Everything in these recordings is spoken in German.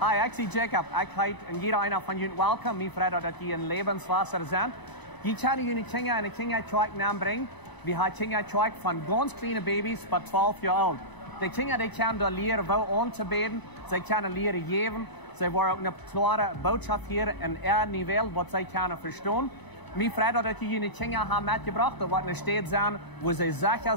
Hi, ik zie Jacob. Ik heet en iedereen van jullie welkom. Mijn vrienden dat jullie in levenswasser zijn. Je kan jullie kinderen en de kindertreik naam brengen. We hebben kindertreik van ganz kleine baby's tot 12 jaar oud. De kinderen die kunnen daar leren wel aan te beden. Ze kunnen leren geven. Ze worden ook een klare boodschap hier in er niveau wat zij kunnen verstaan. Mijn vrienden dat jullie kinderen hebben metgebracht. Dat wordt een stad zijn waar ze zeker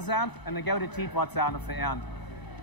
zijn en een goede tijd wat zijn vereerd.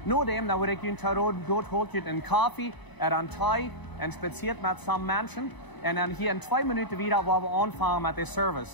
Nadem, dan word ik jullie terug goed holt een koffie. Een thee en spaziert met some mensen. En dan hier in 2 minuten wieder, waar we aanvangen met de service.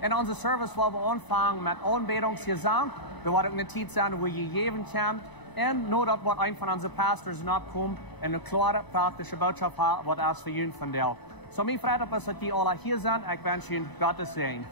In onze service, waar we aanvangen met aanbedingsgezang, er wordt ook een tijd zijn waar je geven kan. En nadat wordt een van onze pastors opkomt en een klare, praktische boodschap heeft, wat als voor jullie vandeel. Zo, mijn vrienden, dat die alle hier zijn, ik wens jullie Gottes zegen.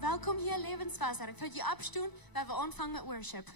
Welkom hier Levenswasser. Ik wil je opstaan, waar we aanvangen met worship.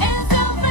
En zo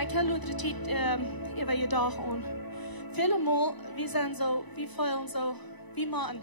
Jeg kan lute tid over i dag on. Viele Mal, vi sind so, vi føler så, vi måten,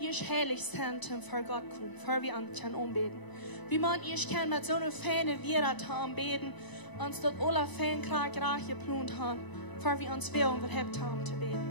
ich heilig Zentrum for Gott kommen, for vi an kan ombeden. Vi måten, ich kan med sånne fane vira ta ombeden, anstatt alle fan krak rache plunt han, for vi ans vil overhebt ham til beden.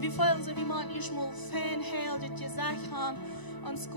Vi føler så, vi måten, ich må fan heil, det jeg sagt han, ans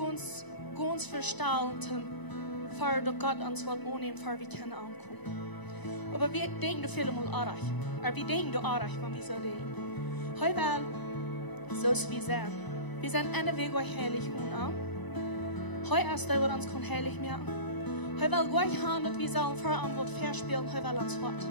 gons verstalten, for det Gott ans wat oneem, for vi kan ankommen. Aber vi denken du veel mal arach, vi denken du arach, wat vi så legen. Hoi wel, zoals vi zijn. Vi zijn ene weg wat heilig aan. Hoi is dat we ons kon heilig meer. Hoi wel goed gaan dat we zullen voor aan wat verspelen. Hoi wel ons wat.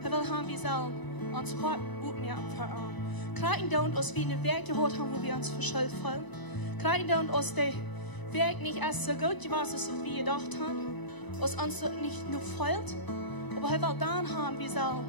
Hoi wel gaan we zullen ons wat goed meer voor aan. Krijgen dan als we een werk gehad hebben, wo wir uns verschuldet voelen. Krijgen dan als de werk niet als zo goed was als we gedacht hebben. Als ons dat niet nur fehlt. Aber hoi wel dan gaan we zullen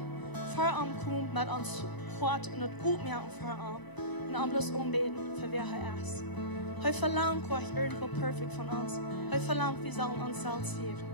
voor aankomen met ons God en het goed meer voor aan. En anders ombeden voor wie hij is. Hij verlangt wat irgendwo perfect van ons. Hij verlangt wie zal ons zelfs leven.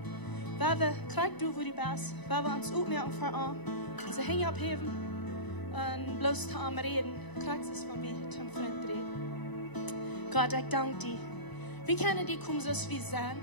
Waar we krijgen doen voor die best. Waar we ons ook meer voor aan. Ze hingen opheven. En bloos te aan reden. Krijgt ze van wie te vriend reden. God, ik dank die. We kennen die komen zoals we zijn.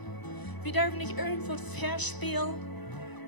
We durven niet irgendwo verspelen.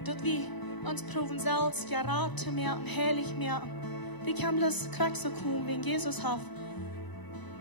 Dat we ons proeven zelfs geraten meer en heilig meer. Wir können das Kraxe kommen, wenn Jesus hat,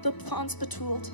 das für uns betont.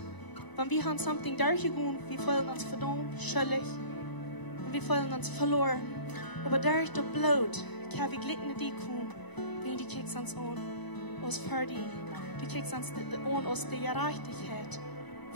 Wenn wir haben something durchgegangen, wir fühlen uns verdammt, schuldig, wir fühlen uns verloren. Aber durch das Blut können wir glücklich die kommen, wenn die kriegst uns an, aus für die kriegst uns an, aus der Gerechtigkeit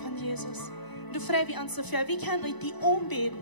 von Jesus. Und du fragst uns dafür, wie können wir die umbeten?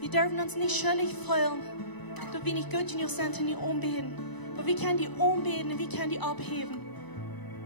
Wir dürfen uns nicht schuldig fühlen, dass wir nicht gut genug sind, in die umbeten. Aber wir können die umbeten und wir können die abheben.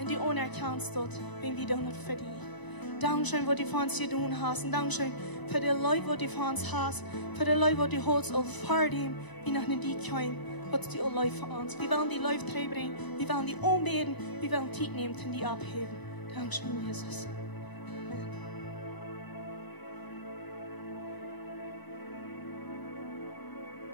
Und die unerkennst dort, wenn wir dann nicht für die. Dankeschön, was du für uns getan hast. Und Dankeschön für die Leute, die du für uns hast. Für die Leute, die du holst, auch vor dem, wie noch nicht die können, was die Leute für uns. Wir wollen die Leute bringen, wir wollen die umbeten, wir wollen Zeit nehmen und die abheben. Dankeschön, Jesus.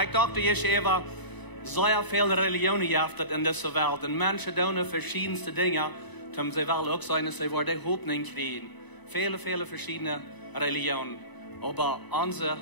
Ik dacht eerst even, sehr veel religionen heeft in deze wereld. En mensen doen verschillende dingen, om ze wel ook zijn dat ze worden hoopning krijgen. Viele verschillende religionen. Aber onze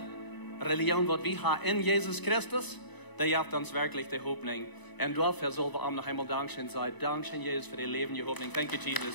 religion, wat we hebben in Jesus Christus, die heeft ons wirklich die hoopning. En dafür zullen we hem nog eenmaal dankzij zijn. Dankzij Jesus voor die levende hoopning. Thank you, Jesus.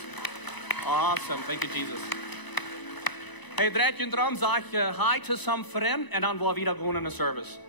Awesome. Thank you, Jesus. Hey, draait je drum, zeg hi to some friend, en dan wil we wieder gaan in de service.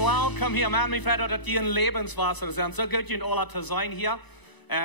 welcome hier. Man, mich freut, dass die in Lebenswasser sind. So gut, ihr alle zu sein hier.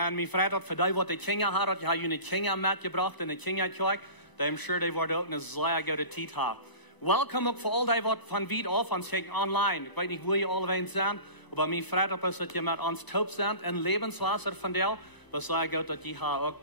Und mich freut, dass für die, was die Kinder haben, die haben eine Kinder mitgebracht in der Kinderkirche. I'm sure die werden auch eine sehr gute Zeit haben. Welcome auch für all die, was von weit auf uns checken online. Ich weiß nicht, wo ihr alle sind, aber mich freut, dass ihr mit uns taub sind in Lebenswasser von der. Das sehr gut, dass die auch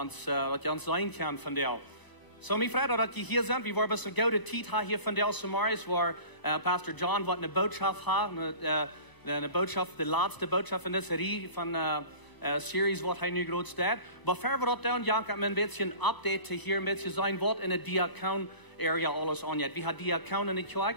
uns sein können von der. So, mich freut, dass die hier sind. Wir wollen eine gute Zeit haben hier von der Samaris, wo Pastor John eine Botschaft hat, eine Botschaft, die letzte Botschaft in dieser Reihe von Series, was er nu gerade steht. Bevor wir das tun, Janke, ein bisschen Update hier, ein bisschen sein, was in der Diakon-Area alles angeht. Wir haben Diakon in der Kirche,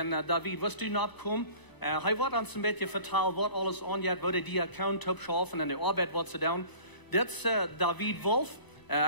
und David, wirst du nachkommen? Er wird uns ein bisschen vertellen, was alles angeht, wo der Diakon top schaffen in der Arbeit, was sie tun. Das ist David Wolf.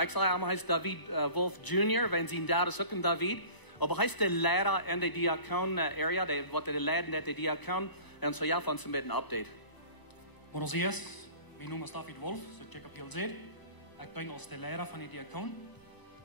Ich sage einmal, heißt David Wolf Jr., wenn Sie ihn da suchen, David. Aber heißt der Lehrer in der Diakon-Area, der Lehrer in der Diakon. Und so ja, von uns mit einem Update. Buenos dias, mijn naam is David Wolf, zoals je op heel ziet. Ik ben als de leraar van de diakon.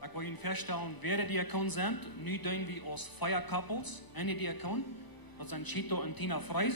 Ik wil jullie vaststellen wie de diakon zijn. Nu doen we als feierkoppels in de diakon. Dat zijn Chito en Tina Freis,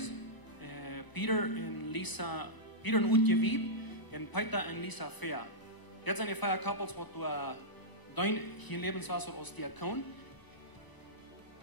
Peter en Lisa, Peter en Utje Wieb, en Peter en Lisa Fair. Dit zijn de feierkoppels wat we doen hier in Lebenswasser als diakon.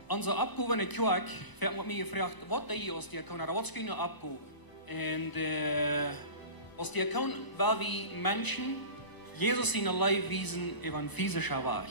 Onze opgave in de kerk werd met mij gevraagd, wat doe je als diakon, of wat is je opgave? En als diakon willen we mensen Jezus in een leven wijzen over een physische weg.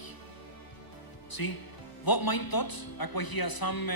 Zie, wat meint dat? Ik wil hier samen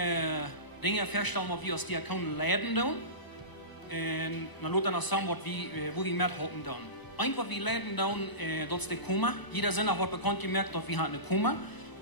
dingen vaststellen wat we als diakon leiden doen. En dan laten we samen wat we methelpen doen. Eén wat we leiden doen, dat is de Kuma. Jeder zin wordt bekend gemerkt dat we hebben een Kuma.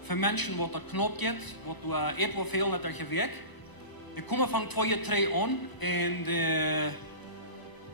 Für Menschen, wo das knapp geht, wo du etwa viel mit der Weg. Wir kommen von 2-3 an und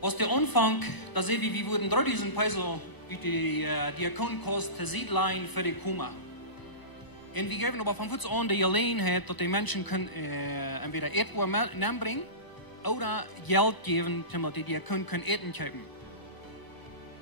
aus der Anfang, da sehen wir, wir wurden 3000 Peso über die Diakonkost zu Siedlein für die Kuma. Und wir geben aber von Fuß an die Gelegenheit, dass die Menschen können entweder etwa bringen oder Geld geben, damit die Diakon können Eten kaufen.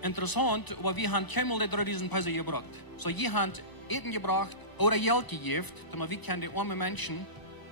Interessant, aber wir haben keinmal die 3000 Peso gebracht. So, ihr habt Eten gebracht oder Geld gegeben, damit wir können die armen Menschen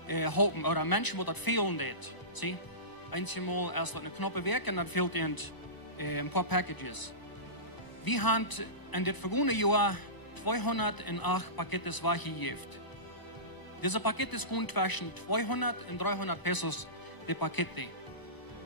helfen oder Menschen, die das fehlen hat. Sie? Einmal erst eine knappe Werk und dann fehlt ein paar Packages. Wir haben in das vergangene Jahr 208 Pakete gegeben. Diese Pakete sind zwischen 200 und 300 Pesos die Pakete.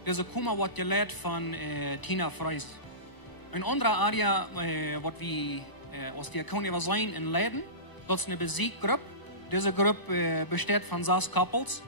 Diese Kummer wird geleitet von Tina Freis. Een andere area wat we als diakonie zijn in Leiden, dat is een muziekgroep. Deze groep besteht van 6 koppels.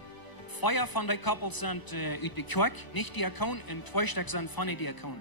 4 van die koppels zijn uit de kerk, niet diakon, en 2 stuk zijn van de diakon.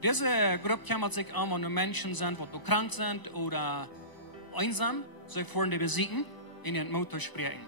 Deze groep kümmert sich om mensen zijn wat krank zijn oder einsam, ze voeren de bezieken in het motor spreken.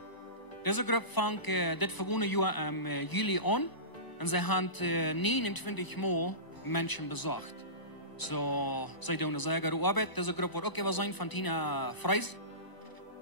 Deze groep vangt dit vergangene jaar im Juli an en ze hebben 29 Mal mensen bezocht. So, zij doen een zeer goede arbeid. Deze groep wordt ook even zijn van Tina Freis.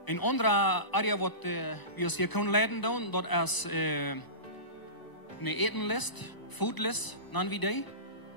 Een andere area wat we als diakon leiden doen, dat is een etenlist, foodlist, nennen we die.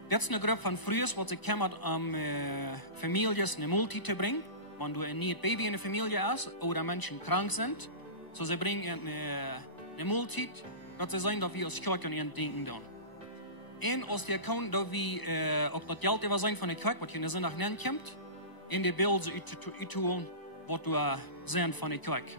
Dat is een groep van vroegers wat zich kümmert om families een multi te brengen. Wanneer er niet baby in de familie is, of mensen krank zijn. So, ze brengen een multi, dat ze zijn dat we als kerk aan een denken doen. En als diakon, dat we ook dat geld even zijn van de kerk, wat je in de zondag neemt, in de beelden uithalen, wat we zijn van de kerk.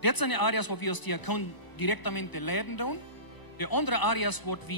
Dit zijn de areas wat we als diakon directamente leiden doen. De andere areas wat we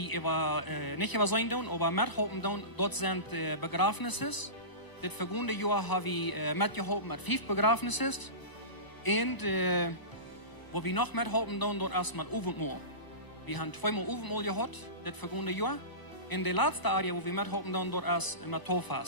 niet even zijn doen, maar methelpen doen, dat zijn begrafenissen. Dit vergangene jaar hebben we metgeholpen met 5 begrafenissen. En wat we nog methelpen doen, dat is met Avondmaal. We hebben 2 Mal Avondmaal gehad, dit vergangene jaar. En de laatste area waar we methelpen doen, dat is met Taufe.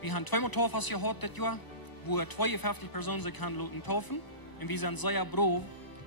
We hebben 2 Mal Taufe gehad dit jaar, wo 52 Personen sich kann lassen taufen. Und wir sind sehr froh,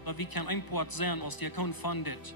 dass wir kein Import sein als Diakon von dit.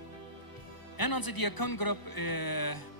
In unserer Diakongruppe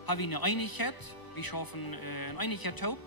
haben wir eine Einigkeit. Wir schaffen eine Einigkeit taub.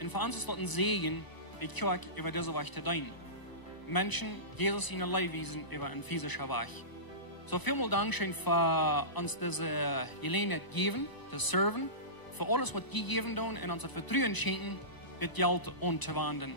Und für uns ist das ein Segen, die Kirche über diese Weg zu dienen. Menschen, Jesus in der Leihwiesen über einen physischen Weg. So vielen Dank schön für uns diese Gelegenheit geben, zu serven, für alles, was die geben tun und uns das Vertrauen schenken, das Geld anzuwenden.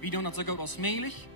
Wir tun das so gut als möglich.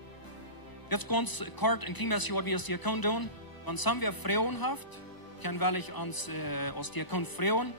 Jetzt ganz kort ein klein bisschen, was wir als Diakon tun. wenn sam wir Frauen haft, kann welch aus Diakon Frauen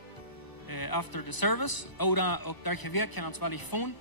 after the service, oder auch gleiche wir können uns welch von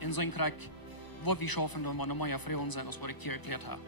in so ein Krieg, wo wir schaffen, wenn wir noch mehr Frauen sein, als was ich hier erklärt habe.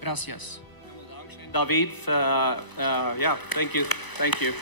Gracias. David, thank you.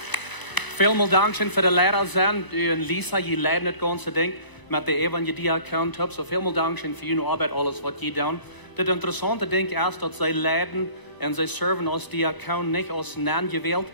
Veel dank voor de leraar zijn. U en Lisa, je leiden het ganze ding met de evangelie-account hebt. So veel dank voor jullie arbeid, alles wat je doen. Het interessante ding is dat zij leiden en zij serven als die account niet als naamgewählt.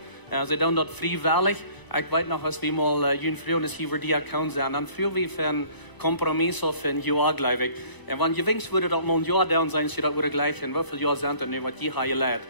Zij doen dat vrijwillig. Ik weet nog als we mal jullie vrienden hier voor die account zijn. Dan voelen we van compromis of een jaar, geloof ik. En wanneer je wenst, würde dat maar een jaar doen zijn, zodat we gleich in hoeveel jaar zijn er nu wat je hier leidt.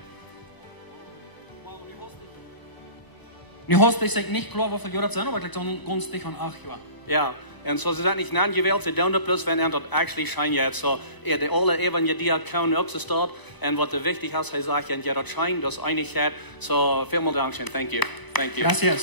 Nu hast ich sich nicht klar, wofür Jahre sind, aber ich glaube, günstig von 8 Jahren. Ja, en zo ze zijn niet naamgewählt, ze doen dat plus wanneer dat actually schijnt. Zo, de alle evangelie-account opgestart. En wat wichtig is, hij zegt, en ja, dat schijnt, dat is eindigheid. So, veel dank, thank you. Thank you. Gracias.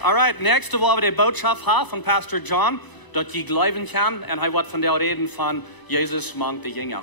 Alright, nächste Woche die Botschaft von Pastor John, dat je geloven kan. En hij wordt van der reden van Jesus maakt de Jünger.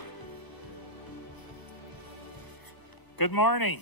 Good morning.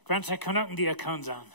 Ik wens ik kan ook een diakon zijn.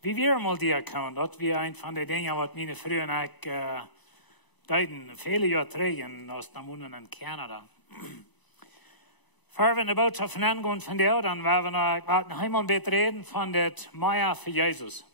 Wie weer mal diakon, dat was een van de dingen wat mijn vrouw en ik deden vele jaar terug in ons wonen in Canada. Voor we de boodschap van aangaan van jou, dan waren we nog eenmaal beter reden van het Maya voor Jezus.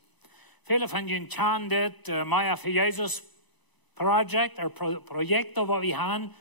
Vele van jullie kennen dit Maya voor Jezus project, project wat we hebben.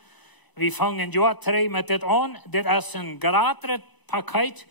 We vangen jaar terug met dit aan. Dit is een gratis pakket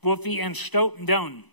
wat we in Stoughton doen.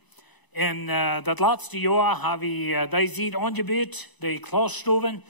En dat laatste jaar hebben we deze aangebied, de klasstoven.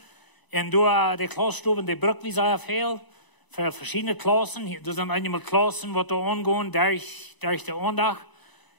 En door de klasstoven, die gebruiken we zeer veel voor verschillende klassen. Er zijn eenmaal klassen wat er aangaan durch de aandacht.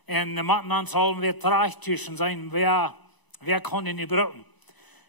En dan zullen we terecht tussen zijn, wer kan die gebruiken.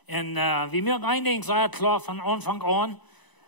En we merken één ding zeer klar van aanvang aan,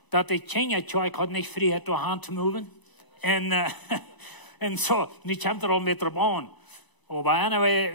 dat de kindertjeuk had niet vrijheid door hand te moven. En zo, nu komt er al met erop aan. Aber anyway,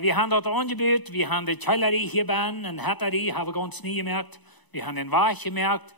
wir haben dort angebiet, wir haben die Kellerie hier bei und Hatterie haben wir ganz nie gemerkt, wir haben den Wach gemerkt.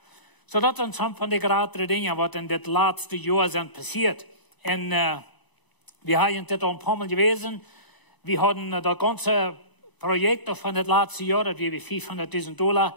So das sind some von den gratis Dingen, was in das letzte Jahr sind passiert. Und wir haben das ein paar Mal gewesen, wir hatten das ganze Projekt von das letzte Jahr, das war $500,000.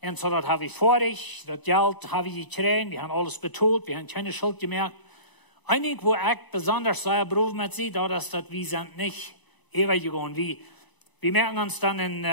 Und so das habe ich vorig, das Geld habe ich gekriegt, wir haben alles betont, wir haben keine Schuld gemerkt. Einig, wo ich besonders sehr beruf mit sie, da ist das, wir sind nicht ewig gegangen. Wir merken uns dann in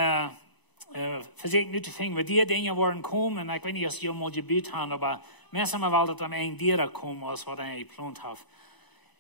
versehen nicht fingen, wie die Dinge waren kommen, und ich weiß nicht, dass die mal gebeten haben, aber meistens weil das am Ende derer kommen, als was ich geplant habe.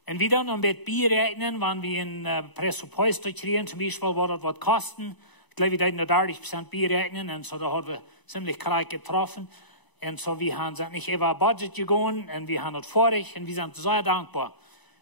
Und wir dann mit Bier rechnen, wenn wir in Pressupost kriegen, zum Beispiel, was das was kosten. Ich glaube, wir hätten 30% Bier rechnen, und so da haben wir ziemlich krank getroffen. Und so, wir sind nicht über Budget gegangen, und wir haben das vorig, und wir sind sehr dankbar.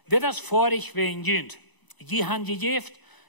Das ist vorig wegen Jünd. Die haben gegeben,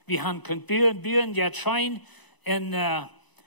wir haben bühen jetzt schein, und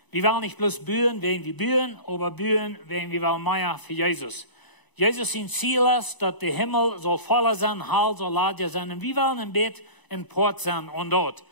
wir wollen nicht bloß bühen wegen wir bühen, aber bühen wegen wir wollen mehr für Jesus. Jesus sein Ziel ist, dass der Himmel soll voller sein, Hall soll laden sein, und wir wollen im Bett in Port sein und dort.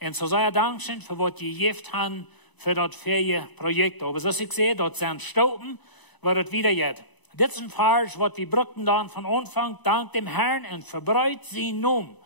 Und so sehr dankbar für was die gegeben haben für das Ferienprojekt. Aber so ich sehe, dort sind Stoughton, waar het wieder geht. Dit is een vers wat we brukten dan van aanvang, dank dem Herrn en verbreid zijn naam.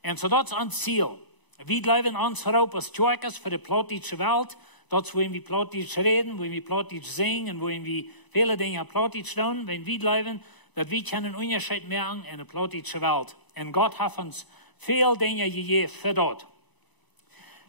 En zo dat is ons ziel. We blijven ons erop als tjoekers voor de Plottische wereld. Dat is waarin we Plottisch reden, waarin we Plottisch zingen en waarin we vele dingen Plottisch doen. Wenn we blijven, dat we kunnen een onderscheid maken in de Plottische wereld. En God heeft ons veel dingen gegeven voor dat.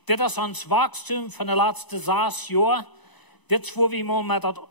Dit is ons wachstum van de laatste 6 jaar. Dit is waar we mal met dat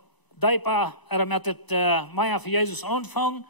met het Meier für Jesus anfangen.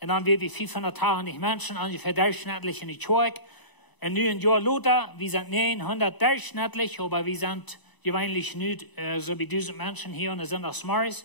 Und dann wir 580 Menschen, ungefähr durchschnittlich in die Kirche. Und nun ein Jahr Luther, wir sind 900 durchschnittlich, aber wir sind gewöhnlich nicht so wie 1000 Menschen hier und sind aus Morris.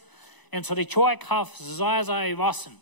Und so die Kirche hat sehr, sehr gewachsen.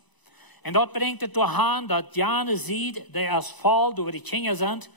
Und dort bringt es dahin, dass Jane sieht, der erst voll über die Kinder sind.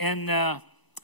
Und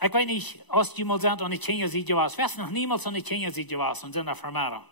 ich weiß nicht, als die mal sind und die Kinder sieht was. Wer ist noch niemals an die Kinder sieht was und sind da vermehrt?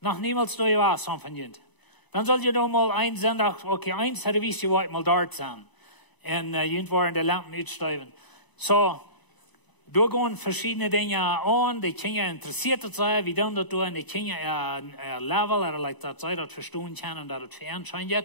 Noch niemals durch was von Jünd. Dann soll ihr noch mal ein Sonntag, okay, ein Service, ihr wollt mal dort sein. Und Jünd waren die Lampen aussteigen. So, da gehen verschiedene Dinge an, die Kinder interessiert sein, wie dann das tun, die Kinder Level, like das sei, das verstehen können, dass das für ihn scheint.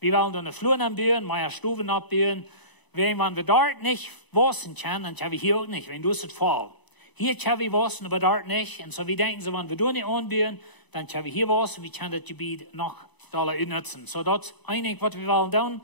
Wir wollen dann eine Flur anbauen, meine Stufen abbauen. Wenn man dort nicht wissen kann, dann kann wir hier auch nicht, wenn du es fall. Hier kann wir wissen, aber dort nicht. Und so wir denken, so, wenn wir da nicht anbauen, dann kann wir hier wissen, wir können das Gebiet noch nutzen. So das ist eigentlich, was wir wollen tun.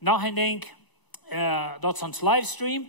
Nachher denke das ist uns Livestream.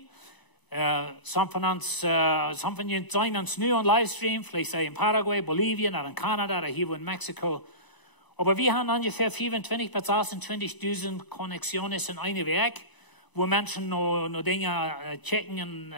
Some von uns sein uns nu an Livestream, vielleicht sei in Paraguay, Bolivien, oder in Kanada, oder hier in Mexiko. Aber wir haben ungefähr 25 bis 26.000 Konnexionen in einem Werk, wo Menschen noch Dinge checken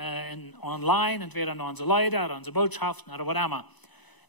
online, entweder noch unsere Leute oder unsere Botschaften oder was immer.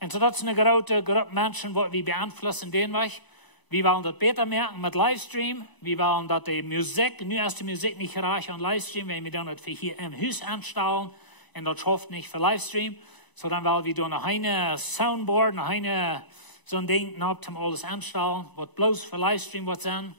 Und so das ist eine große Gruppe Menschen, die wir beeinflussen den Weg. Wir wollen das besser merken mit Livestream. Wir wollen, dass die Musik, nur ist die Musik nicht reicht an Livestream, wenn wir dann das für hier im Haus anstellen und das schafft nicht für Livestream. So dann wollen wir dann noch eine Soundboard, noch eine so ein Ding noch zum alles anstellen, was bloß für Livestream was sein.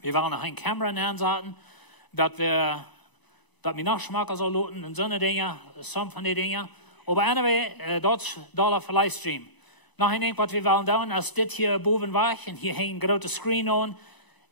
Wir wollen noch eine Kamera ansetzen, dass wir noch Schmacker so lassen und so eine Dinge, some von den Dingen. Aber anyway, das ist da für Livestream. Noch ein Ding, was wir wollen tun, ist das hier boven weg und hier hängt ein großes Screen an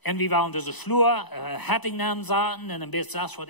und wir wollen diese Flur, Hatting ansetzen und ein bisschen das, was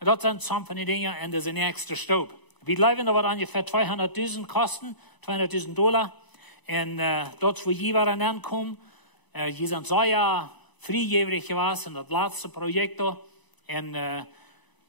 das sind some von den Dingen und das ist der nächste Stopp. Wir bleiben da, was ungefähr 200.000 kosten, $200.000. Und dort, wo je waren ankommen, je sind so ja frühjährig gewesen, das letzte Projekt da. Und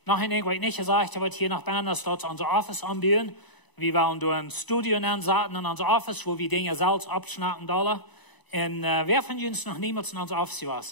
nachher, was ich nicht gesagt habe, hier nach Bern, dass dort unser Office anbieten. Wir wollen da ein Studio ansetzen in unser Office, wo wir Dinge selbst abschnacken dollar. Und wer von uns noch niemals in unser Office war?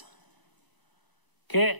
Okay.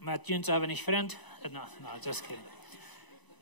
Mit uns aber nicht fremd. No, just kidding.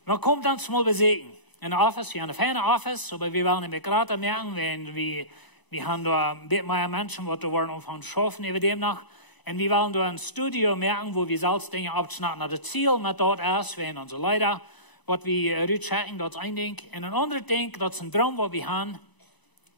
Man kommt dann mal besuchen. In der Office, wir haben ein feines Office, aber wir wollen nicht gerade merken, wenn wir haben da ein bisschen mehr Menschen, die da wollen umfangen schaffen über dem noch. Und wir wollen da ein Studio merken, wo wir selbst Dinge abschnacken. Das Ziel mit dort ist, wenn unsere Leute, was wir rückchecken, das ist ein Ding. Und ein anderes Ding, das ist ein Traum, was wir haben,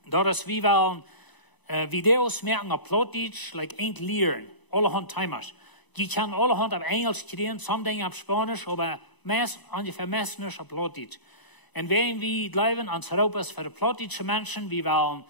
das ist, wir wollen Videos merken auf Plattdeutsch, like ain't lernen, alle Hand Timers. Die können alle Hand auf Englisch kriegen, some Dinge auf Spanisch, aber ungefähr meistens auf Plattdeutsch. Und wenn wir bleiben ans Europa für die plattdeutsche Menschen, wir wollen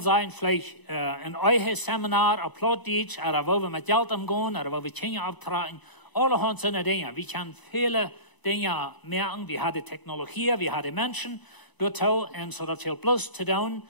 sein, vielleicht ein eigenes Seminar auf Plattdeutsch, oder wo wir mit Geld umgehen, oder wo wir Kinder abtragen, alle haben so eine Dinge. Wir können viele Dinge merken, wir haben Technologie, wir haben Menschen, dort und so das viel plus zu tun.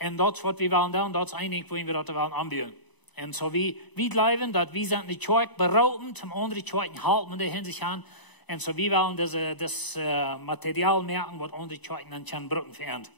Und das, was wir wollen tun, das ist eigentlich, wo wir das wollen anbieten. Und so wir bleiben, dass wir sind die Kirche beraten, zum anderen Kirchen halten in der Hinsicht an. Und so wir wollen das Material merken, was unsere Kirchen dann können brauchen für uns.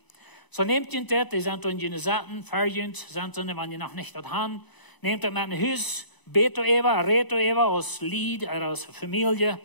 So nehmt ihr das, die sind in den Seiten, verjüngt, sind sie, wenn ihr noch nicht das haben. Nehmt das mit einem Haus, betet redet aus Lied oder aus Familie.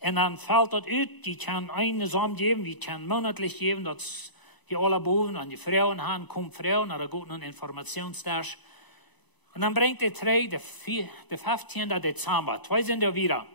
Und dann fällt das aus, die können eine Samen geben, die können monatlich geben, dass die alle boven an die Frauen haben, kommen Frauen, oder gut einen Informationstag. Und dann bringt der 15. Dezember, 2 sind wir wieder.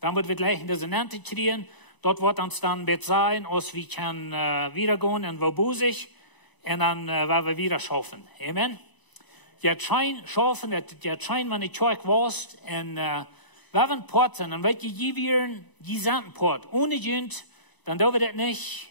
Dann wird wir gleich in diese Nente kriegen. Dort wird uns dann mit sein, als wir können wieder gehen in Wabusig. Und dann werden wir wieder schaffen. Amen. Jetzt schaffen, jetzt wenn ich Kirche warst, und wir werden porten, und welche die Sandport. Ohne Jünd, dann dürfen wir das nicht,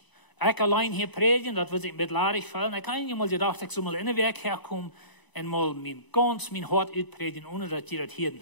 ich allein hier predigen, das wird sich mit Ladig fallen. Ich habe mal gedacht, ich soll mal in den Werk herkommen und mal mein Hort utpredigen, ohne dass ihr das hier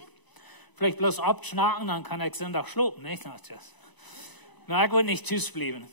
vielleicht bloß abschnacken, dann kann ich Sonntag schlafen, nicht? Na, ich will nicht bleiben.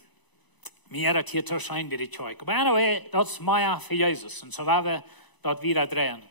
Mir hat hier zu sein wie die Kirche. Aber anyway, das ist Meier für Jesus. Und so werden wir dort wieder drehen.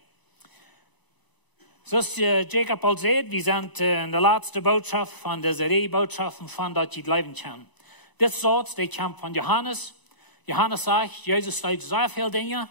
So ist Jacob al sagt, wir sind in der letzten Botschaft von der Serie Botschaften von, dass ich bleiben kann. Das Satz, der kommt von Johannes. Johannes sagt, Jesus sagt sehr viele Dinge,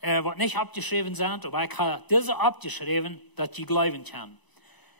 was nicht abgeschrieben sind, aber ich habe diese abgeschrieben, dass ich bleiben kann.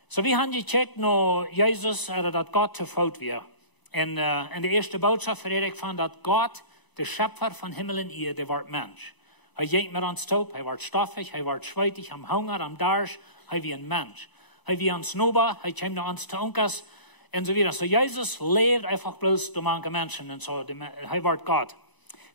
So wir haben gecheckt, nur Jesus, dass Gott verfolgt wird. In der ersten Botschaft rede ich von, dass Gott, der Schöpfer von Himmel und Erde, der wird Mensch. Er geht mir ans Taub, er wird stoffig, er wird schweitig, am Hunger, am Darsch, er wie ein Mensch. Er wie ein Snowba, er kommt noch ans Tunkas, und so weiter. So Jesus lebt einfach bloß durch manche Menschen, und so, er wird Gott.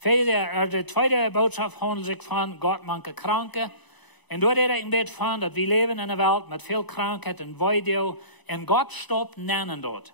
Die zweite Botschaft handelt sich von Gott manche Kranke. Und dort rede ich ein bisschen von, dass wir leben in einer Welt mit viel Krankheit und Weidel, und Gott stoppt nennen dort.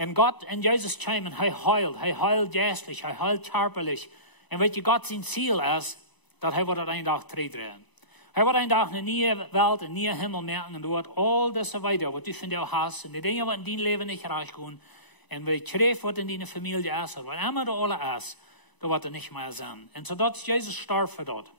Und Gott und Jesus kämen, heilt geistlich, heilt körperlich. Und weet je, Gott sein Ziel ist, dass er wird einen Tag drehen. Er wird einen Tag eine neue Welt, einen neuen Himmel merken und du wird all das weiter, was du von dir hast, und die Dinge, die in dein Leben nicht reichen, und wie kreeft, was in deiner Familie ist, und was immer da alle ist, da wird er nicht mehr sein. Und so dort ist Jesus starb für dort.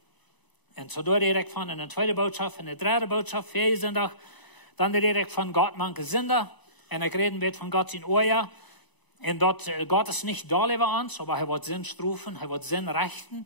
Und so dort rede ich von in der zweiten Botschaft, in der dritten Botschaft, für jeden Sonntag, dann rede ich von Gott, manche Sünder, und ich reden wird von Gott in Ohr. Und dort, Gott ist nicht da über uns, aber er wird Sinn strufen, er wird Sinn rechten.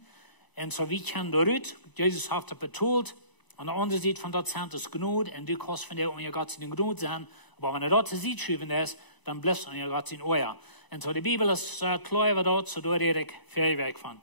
Und so wie kann dort, Jesus hat das betont, und der andere sieht von dort sind es Gnut, und du kannst von dir und ihr Gott in Gnut sein, aber wenn er dort sieht, schreiben ist, dann bleibt ihr Gott in Ohr. Und so die Bibel ist klar über dort, so dort rede ich viel weg von.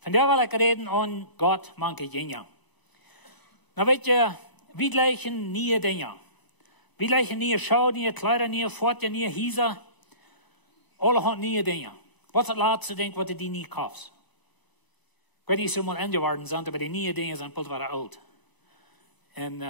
Von der will ich reden an Gott, manche Dinge. Na weet je, wie gleichen nie Dinge. Wie gleichen nie Schau, nie Kleider, nie Fort, nie Hieser. Alle haben nie Dinge. Was ist das laatste Ding, was du die nie kaufst? Ik weet niet zo mal geworden sind, aber die nieuwe Dinge sind bald wieder alt. Und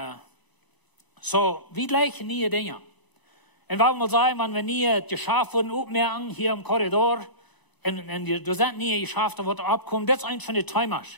so, wie gleichen nie Dinge. Und warum mal sagen, wenn wir nie geschafft wurden, aufmerken, hier im Korridor, und du sind nie geschafft, da wird abkommen, das ist eins von den Timers.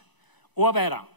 Arbeiter.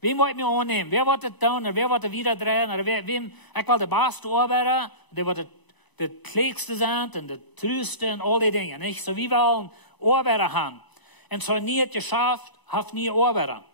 Wem wollt mir annehmen? Wer wird das tun? Oder wer wird das wieder drehen? Oder wem, ich will der beste Arbeiter, der wird der klägste sein und der trüste und all die Dinge, nicht? So wie wir wollen Arbeiter haben. Und so nie geschafft, hat nie Arbeiter.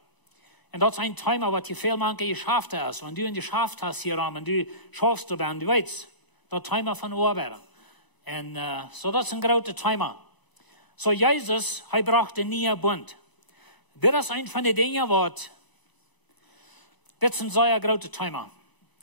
Und das ist ein Thema, was die viel manche geschafft hast. Wenn du ihn geschafft hast hier, und du schaffst du dann, du weißt, das Thema von Arbeiter. Und so das ist ein großes Thema. So Jesus, er brachte nie ein Bund. Das ist ein von den Dingen, was das ist ein sehr großes Thema.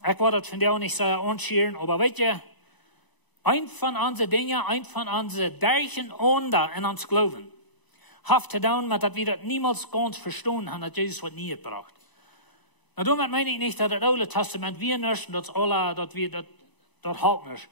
Ich wollte das von dir auch nicht so anschieren, aber weißt du, ein von unseren Dingen, ein von unseren Deichen unter in uns Glauben, hat zu tun, mit dass wir das niemals ganz verstanden haben, dass Jesus was nie gebracht. Und damit meine ich nicht, dass das Alte Testament wir nicht, dass alle, dass wir das halt nicht.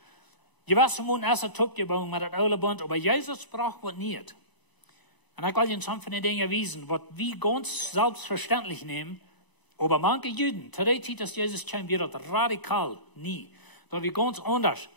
Die wissen, man erst ein Tag gebaut mit dem Alten Bund, aber Jesus braucht was nie. Und ich will Ihnen some von den Dingen wiesen, was wir ganz selbstverständlich nehmen, aber manche Juden, zu der Zeit, dass Jesus kam, wir das radikal nie. Da wir ganz anders.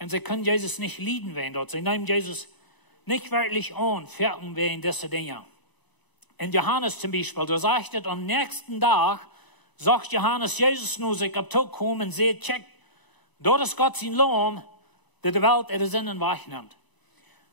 Und sie können Jesus nicht lieben wegen dort. Sie nehmen Jesus nicht wirklich an, fertig wegen dieser Dinge. In Johannes zum Beispiel, da sagt es, am nächsten Tag, sagt Johannes, Jesus nur sich ab Tag kommen und sagt, check, dort ist Gott sein Lohn, der die Welt ihre Sinnen wegnimmt.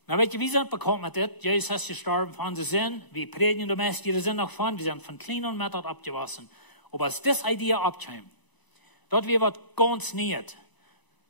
Na, weet je, wie sind bekannt mit das? Jesus ist gestorben von unseren Sinn. Wir predigen die meisten ihre Sinn noch von. Wir sind von klein und mit abgewaschen. Aber als das Idee abkommt, dort wir was ganz nicht.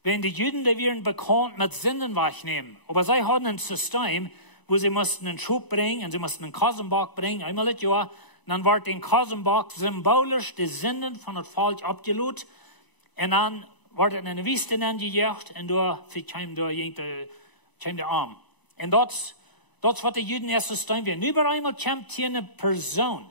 Wenn die Juden, die werden bekannt mit Sinnen wegnehmen, aber sie hatten ein System, wo sie mussten einen Schub bringen, und sie mussten einen Kassenbock bringen, einmal das Jahr, und dann wird den Kassenbock symbolisch die Sinnen von der Volk abgelud, und dann wird in eine Wüste gejagt, und da kam der Arm. Und das was die Juden erst System werden. Über einmal kommt hier eine Person,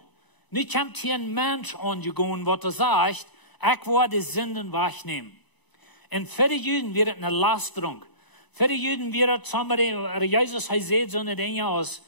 nicht kommt hier ein Mensch angegangen, was sagt, ich will die Sinnen wegnehmen. Und für die Juden wird es eine Lasterung. Für die Juden wird es, oder Jesus hat sieht so eine Dinge aus,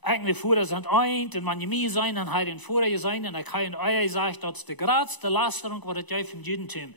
eigentlich vorher sind ein, und wenn mir sein, dann hat ihn vorher sein, und ich habe in euer gesagt, das ist die größte Lasterung, was es vom Judentum.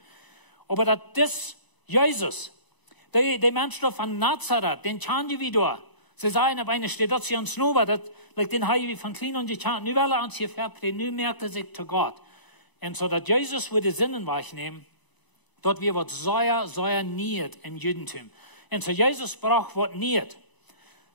Aber das Jesus, die Menschen von Nazareth, den kennen wir da. Sie sagen, auf einer steht, dass sie uns nur, den haben wir von klein und gekannt. Nu will uns hier verpredigen, nu merkt sich zu Gott. Und so, dass Jesus würde Sinnen wegnehmen, dort wir was sehr nicht im Judentum. Und so, Jesus braucht was nicht.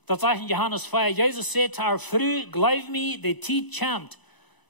Das sagt in Johannes 4, Jesus sagt, früh, glaub mir, die Zeit kommt,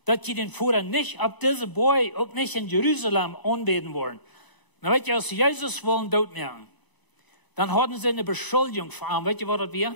dass die den Führer nicht ab diese Boy, auch nicht in Jerusalem anbeten wollen. Na, weißt du, als Jesus wollen dort merken, dann hatten sie eine Beschuldigung für ihn. Weißt du, was das wir?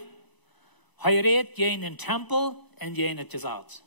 Heirat jenen Tempel und jenen Gesetz.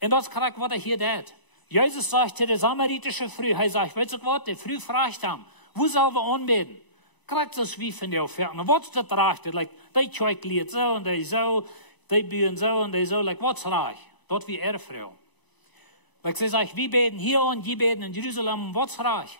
Und das ist was er hier tut. Jesus sagt zu der samaritische Frau, er sagt, weißt du was, die Frau fragt ihn, wo sollen wir anbeten? Kriegt das wie von der Offerte? Was ist das reich? Die Zeug liegt so und die so, die bühen so und die so, was ist reich? Dort wie Frau. Sie sagt, wir beten hier und die beten in Jerusalem, was ist reich?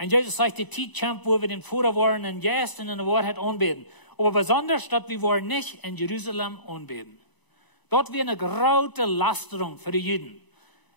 Und Jesus sagt, die Zeit kommt, wo wir den Führer wollen und jetzt in der Wahrheit anbeten. Aber besonders, dass wir wollen nicht in Jerusalem anbeten. Dort wird eine große Lasterung für die Juden.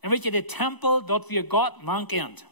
Und wisst ihr, der Tempel, dort wir Gott mankelnd.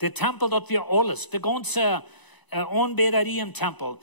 Der Tempel, dort wir alles, die ganze Anbeterie im Tempel.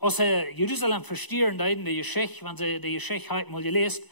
Als ze Jerusalem verstieren, in de Geschichte, wenn sie die Geschichte heute mal gelesen.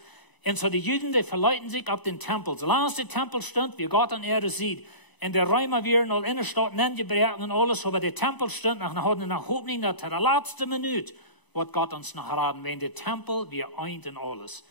Und so die Juden, die verleiten sich auf den Tempel. Solange der Tempel stand, wie Gott an Erde sieht, und der Römer werden all in der Stadt gebrochen und alles, aber der Tempel stand, nach Hoffnung, dass der letzte Minute, was Gott uns noch raten, wenn der Tempel, wir eint und alles.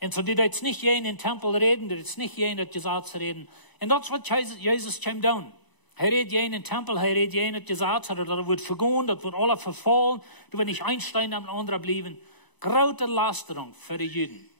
Und so die jetzt nicht je in den Tempel reden, die jetzt nicht je in das Gesetz reden. Und das ist, was Jesus kommt down. Er redet je in den Tempel, er redet je in das Gesetz, das wird vergehen, das wird alle verfallen, du wirst nicht einsteigen am anderen bleiben. Große Lasterung für die Juden.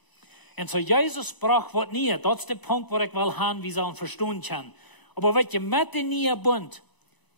Und so Jesus braucht was nie, das ist der Punkt, wo ich will haben, wie sollen verstehen kann. Aber wenn je mit den nie bund,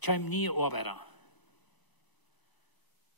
kommt nie arbeiten.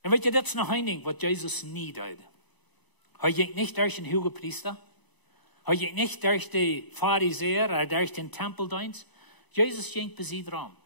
Und wenn je das noch einigen, was Jesus nie tut. Er ging nicht durch den Hohepriester, er ging nicht durch die Pharisäer oder durch den Tempeldienst. Jesus ging bei sie dran.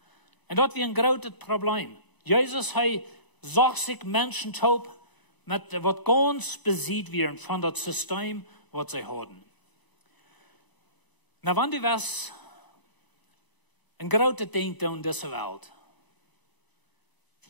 Und das war ein großes Problem. Jesus hat 60 Menschen taub, mit was ganz besiegt werden von dem System, was sie hatten. Na, wenn du was ein großes Ding tun in dieser Welt,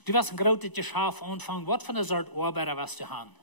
du wirst ein großes Geschäft anfangen, was für eine Sorte Arbeiter wirst du haben.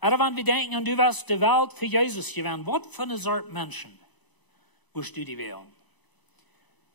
Aber wenn wir denken, und du wirst die Welt für Jesus gewinnen, was für eine Sorte Menschen wirst du die wählen?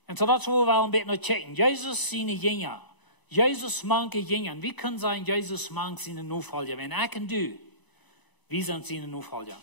Und so das wollen wir ein bisschen noch checken. Jesus seine Jünger, Jesus manche Jünger, wie können sein, Jesus manche seine Nachfolger, wenn ich und du, wie sind seine Nachfolger?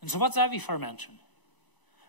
Und so was sind wir für Menschen?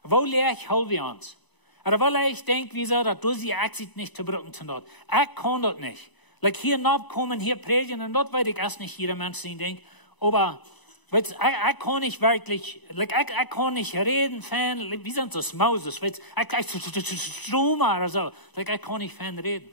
Wo lehre ich, hol wir uns? Oder weil ich denke, wieso, dass du sie Exit nicht zu brücken zu dort. Ich kann das nicht. Like hier nachkommen, hier predigen, und das weiß ich erst nicht jeder Mensch, den denkt. Aber, weißt, ich kann nicht wirklich, like, ich kann nicht reden, Fan, like, wie sind das Moses, weißt, ich Stroma oder so. Like, ich kann nicht Fan reden.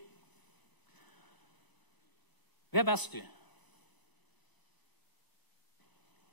Wer bist du?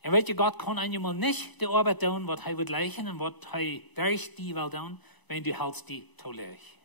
Und weißt du, Gott kann einmal nicht die Arbeit tun, was er will leichen und was er durch die will tun, wenn du hältst die tolerig.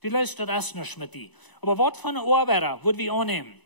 Du lässt das erst nicht mit dir. Aber was für eine Arbeit würden wir annehmen?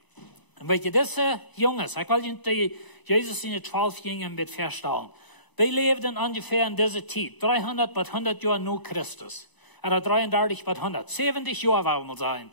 Und weißt du, diese Jungs, ich will die Jesus in 12 Jünger mit verstellen. Die lebten ungefähr in dieser Zeit, 300 bis 100 Jahre nach Christus. Oder 33 bis 100. 70 Jahre wollen wir sein.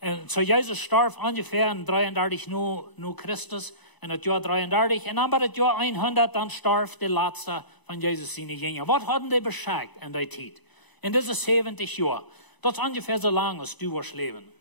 Und so Jesus starb ungefähr in 33 nach Christus. In das Jahr 33. Und dann bei das Jahr 100, dann starb der letzte von Jesus seine Jünger. Was hatten die beschäftigt in der Zeit? In diese 70 Jahre. Das ist ungefähr so lang, als du wirst leben.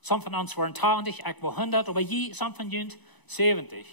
Some von uns waren 20, ich war 100, aber some von uns 70.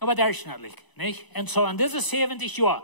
Aber durchschnittlich, nicht? Und so in diese 70 Jahre,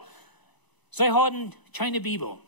sie hatten keine Bibel.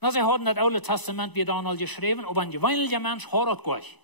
Na, sie hatten das Alte Testament wie damals geschrieben, aber ein gewöhnlicher Mensch hat das gar nicht.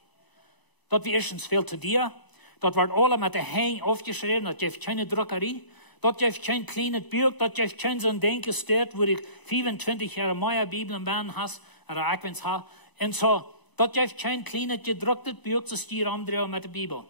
Das wird erstens viel zu dir. Das wird alle mit der Hand aufgeschrieben. Das gibt keine Druckerie. Das gibt kein kleines Buch. Das gibt kein so ein Denkestat, wo ich 25 Jahre mehr Bibel im Band hast, oder ich wenn's habe. Und so, das gibt kein kleines gedrucktes Buch, das dir umdrehen mit der Bibel.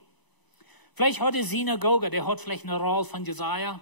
Vielleicht hat die Synagoge, der hat vielleicht eine Rolle von Jesaja.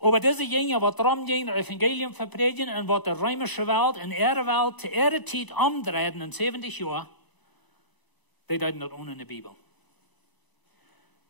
Aber diese Jünger, die rumgehen, das Evangelium verpredigen, und was der römische Welt und ihre Welt zu ihrer Zeit umdrehen in 70 Jahren, die deuten das ohne eine Bibel.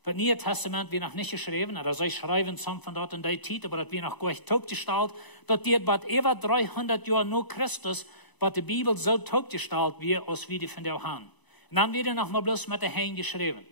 Das Neue Testament wird noch nicht geschrieben, oder sie schreiben some von dort in der Zeit, aber das wird noch gar nicht taubgestellt, dass die bei über 300 Jahren nach Christus, was die Bibel so taubgestellt wird, als wir die von der haben. Und dann wird noch mal bloß mit der Hand geschrieben.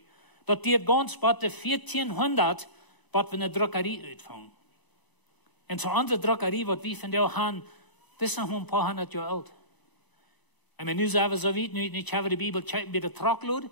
Das die ganz bei der 1400, was wir in der Druckerie uitfangen. Und so unsere Druckerie, was wir von der haben, das ist noch ein paar hundert Jahre alt. Und wenn du sagst, so weit, ich habe die Bibel bei der Trocklud,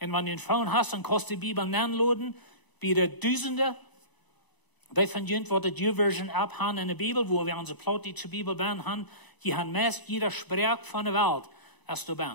und wenn du ein Phone hast, dann kostet die Bibel nanloaden, bei der Dutzende. Die von uns, die die Version abhaben in der Bibel, wo wir unsere Plot, die zur Bibel haben, die haben meist jeder Sprach von der Welt, als du bist.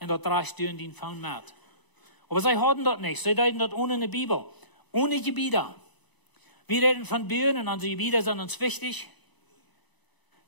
Und das reichst du in den Phone mit. Aber sie haben das nicht. Sie deuten das ohne eine Bibel. Ohne Gebieter. Wir reden von Bühnen, und unsere Gebieter sind uns wichtig.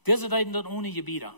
Diese deuten das ohne Gebieter.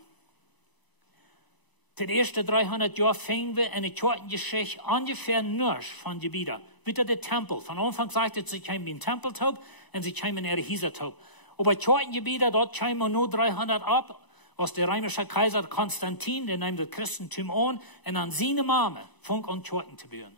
Die ersten 300 Jahre fingen wir in der zweiten Geschichte ungefähr nur von Gebieter. Bitte der Tempel. Von Anfang sagte sie, kamen in den Tempel taub, und sie kamen in ihre Häuser taub. Aber die zweiten Gebieter, dort kamen nur 300 ab, aus der römische Kaiser Konstantin, der nahm das Christentum an, und an seine Mama fing an Zweiten zu bauen.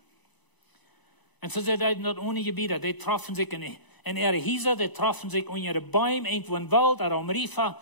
Und so sind die dort ohne Gebieter. Die trafen sich in ihre Häuser, die trafen sich in ihre Bäume, irgendwo im Wald oder am Rifa.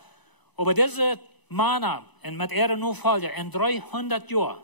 Aber diese Männer und mit ihren Nachfolger in 300 Jahren,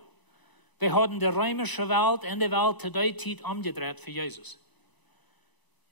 die haben die römische Welt und die Welt zu der Zeit umgedreht für Jesus.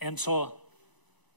Und so,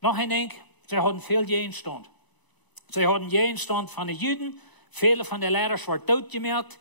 noch ein Ding, sie haben viel Gegenstand. Sie haben Gegenstand von den Juden, viele von den Lehrern wurden totgemerkt.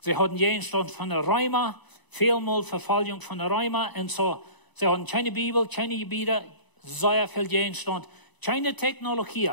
Sie haben Gegenstand von den Römern, vielmal Verfolgung von den Römern. Und so, sie haben keine Bibel, keine Gebiete, sehr viel Gegenstand, keine Technologie.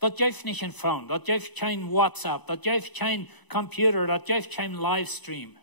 Dat geeft niet een phone, dat geeft geen WhatsApp, dat geeft geen computer, dat geeft geen livestream.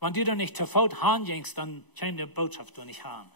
Wenn du da nicht zu Fuß hingehst, dann kommt die Botschaft da nicht an.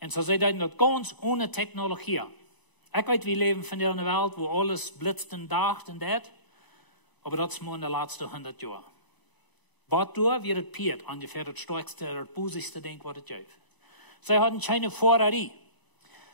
Und so seid ihr noch ganz ohne Technologie. Ich weiß, wir leben in einer Welt, wo alles blitzt und dacht und das, aber das ist nur in den letzten 100 Jahren. Was da wird Piet ungefähr das stärkste oder busigste Ding, was es gibt. Sie hatten keine Vorräte.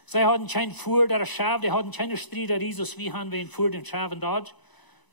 Sie hatten kein Fuhr der Schaf, die hatten keine Streiterie, so wie haben wir in Fuhr den Schafen dort.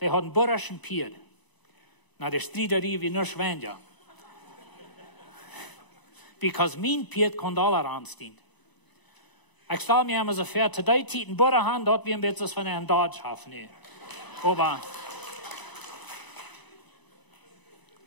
Die hatten Burrisch und Piet. Na, die Streiterie wie nur Schwänja. Because mein Piet konnte alle anstehen. Ich stelle mir immer so vor, zu der Zeit in Burra haben, dort wir ein bisschen von einem Dodge haben. Nee. Aber,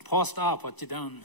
passt auf, was sie tun.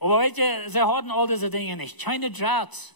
Aber weißt du, sie hatten all diese Dinge nicht. Keine Jets.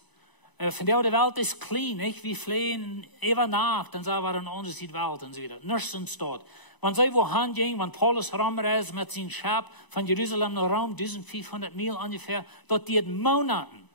Von der Welt ist clean, nicht? Wir fliehen über Nacht, dann sagen wir an uns die Welt und so weiter. Nichts ist dort. Wenn sie wo hingehen, wenn Paulus rumreist mit seinem Schab von Jerusalem nach Rom, 1500 Meilen ungefähr, dort geht Monaten,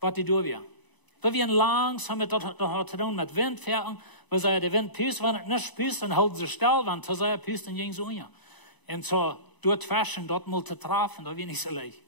was die durch wir. Da wir langsam mit dort zu tun mit Windfährten, weil sie der Wind püst, wenn es nicht püst, dann halten sie still, wenn es sie püst, dann gehen sie um. Und so, dort fashion, dort mal zu treffen, da wir nicht so leicht.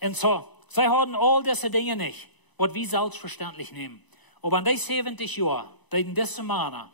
Und so, sie haben all diese Dinge nicht, was wir selbstverständlich nehmen. Aber in den 70 Jahren, in diesen Männer,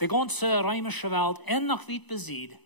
die ganze römische Welt en noch weit besiegt,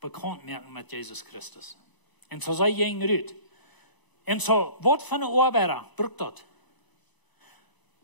bekannt merken mit Jesus Christus. Und so sei jeng rüt. Und so, was von der Arbeiter braucht das?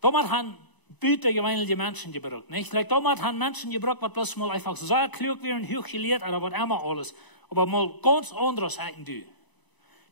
Damals haben Büte gewöhnliche Menschen gebraucht, nicht? Damals haben Menschen gebraucht, was bloß mal einfach so klug wären, hochgelehrt oder was immer alles. Aber mal ganz anderes hätten die.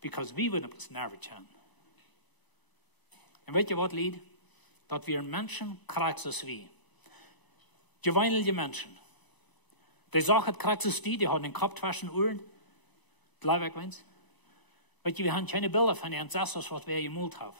Because wir würden es nervig haben. Und weet je wat, Lied? Dat wir Menschen krijgen als wie. Gewöhnliche Menschen. Die sagen, krijgen als die haben den Kopf waschen Uhren. Bleib eins. Weet je, wir haben keine Bilder von den Ancestors, was wir gemalt haben.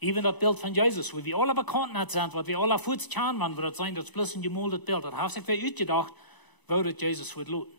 Even das Bild von Jesus, wo wir alle bekannt sind, was wir alle Fuß kennen, man wird sein, das ist bloß ein gemaltes Bild. Das habe ich mir ausgedacht, wo das Jesus wird luten.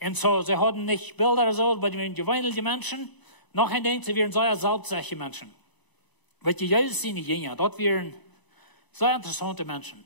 Und so, sie hatten nicht Bilder so, aber die waren gewöhnliche Menschen. Noch ein Ding, sie wären sehr selbstsicher Menschen. Weet je, Jesus seine Jünger, dort wären sehr interessante Menschen.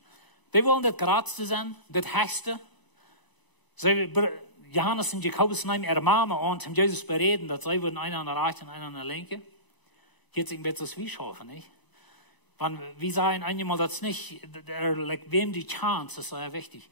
Die wollen das Geradste sein, das Höchste. Johannes und Jakobus nehmen ihre Mama an, um Jesus bereden, dass sie würden einer an der Rechten und einer an der Linken. Jetzt wird es wie schaffen, nicht? Wir sagen einmal, das nicht, wem die Chance, das ist sehr wichtig.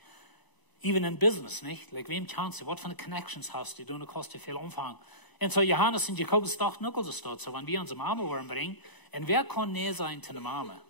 Even in Business, nicht? Wem Chance, was für eine Connections hast du, du kostet viel Umfang. Und so Johannes und Jakobus dachten auch das dort, so wenn wir unsere Mama wollen bringen, und wer kann näher sein zu der Mama?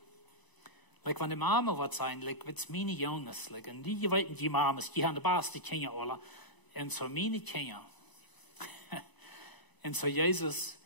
Wenn die Mama wird sein, wird es meine Jungs, und die weiten die Mamas, die haben die beste Kinder alle, und so meine Kinder. Und so Jesus,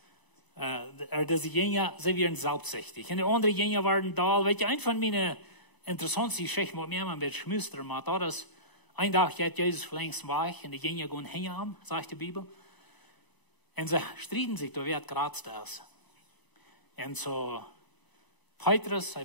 diese Jünger, sie werden selbstsüchtig. Und die anderen Jünger waren da, weißt du, ein von meinen interessanten Geschichten, mit mir mit Schmüster macht, das ein Tag geht Jesus längst weg, und die Jünger gehen hin, sagt die Bibel. Und sie streiten sich, da wer gerade da ist. Und so, Petrus, wie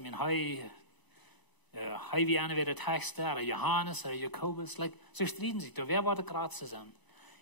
einer wird der Text oder Johannes oder Jakobus, sie streiten sich, da wer war der gerade sein.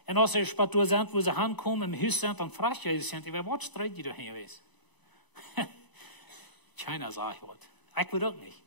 Und als sie später sind, wo sie ankommen, im Haus sind, dann fragt Jesus, was streit ihr da hin gewesen? Keiner sagt was. Ich würde auch nicht.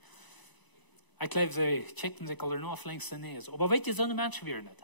Ich glaube, sie checken sich alle noch links und rechts. Aber weißt du, so eine Menschen wären nicht.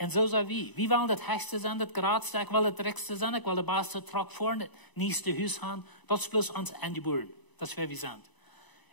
Und so sind wir. Wir wollen das Höchste sein, das Geradste, ich will das Dreckste sein, ich will das Beste Trag vorne, nächste Haus haben. Das ist bloß uns angeboren. Das ist, wer wir sind.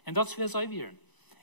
Und das ist, wer sie wären.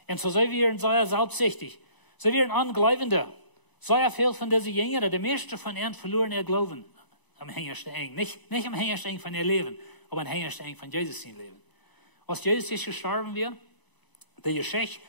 Und so sind wir sehr selbstsüchtig. Sie wären Angläubende. Sehr viel von diesen Jüngern, die meisten von ihnen verloren ihr Glauben am Hängerstein. Nicht am Hängerstein von ihr Leben, aber am Hängerstein von Jesus sein Leben. Als Jesus ist gestorben wird, der Geschichte,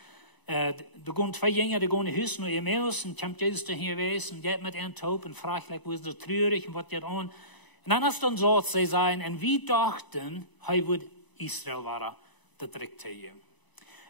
da gehen zwei Jünger, die gehen in Hüs nach Emmaus und kommt Jesus dahin gewesen und geht mit ihnen taub und fragt, wo ist das traurig und was geht an. Und dann ist dann so, sie sagen, und wir dachten, er wird Israel war, der Dritte hier.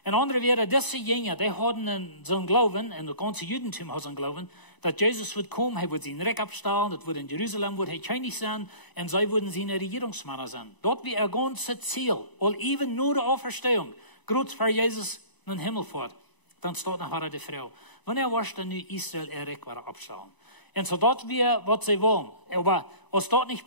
En andere wäre, diese Jünger, die hatten so einen Glauben, und das ganze Judentum hat so einen Glauben, dass Jesus wird kommen, er wird seinen Reck abstellen, das wird in Jerusalem, wird er König sein, und sie würden seine Regierungsmänner sein. Dort wie ein ganzes Ziel, und eben nur die Auferstehung, groß für Jesus in den Himmel fährt, dann steht nachher die Frau. Wanneer was dann nu Israel er Reck war abstellen? Und so dort wir, was sie wollen. Aber als das nicht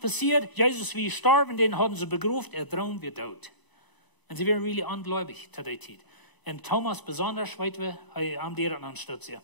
passiert, Jesus wie sterben, den haben sie begruft, drohen wir tot. Und sie wären really ungläubig zu der Zeit. Und Thomas besonders, weit wir, am deren anstatt sie.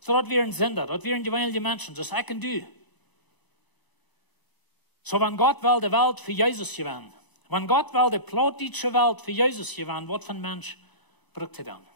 So dort wir ein Sender, dort wir ein gewöhnliche Menschen, das ich und du. So wenn Gott will die Welt für Jesus gewinnen, wenn Gott will die plattdeutsche Welt für Jesus gewinnen, was für ein Mensch braucht er dann?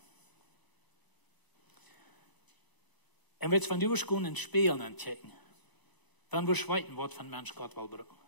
Und wenn du gehen und spielen und checken, dann wirst du wissen, was für ein Mensch Gott will brauchen.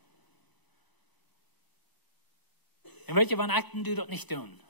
Und wenn du das nicht tun,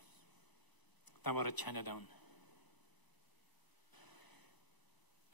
dann wird es keiner tun.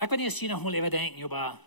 Ich will jetzt hier noch mal überdenken über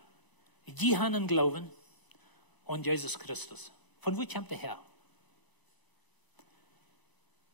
die haben Glauben an Jesus Christus. Von wo kommt der her?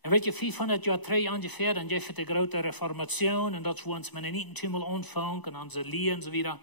En weet je, 500 jaar terug ungefähr, dan heeft de grote reformation, en dat we ons Mennonitentum ontvangen, en onze leer en zo weer.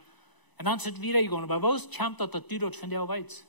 En dan zit weer gegaan, maar wat komt dat du dat van jou weet?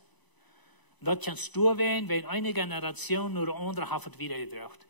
Dat kan stoer werden, wenn eine Generation nur de andere heeft het weer gedracht.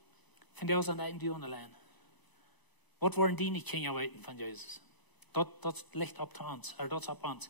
Van jou zijn eigen doen alleen. Wat worden die niet kunnen weten van Jezus? Dat ligt op ons, dat is op ons.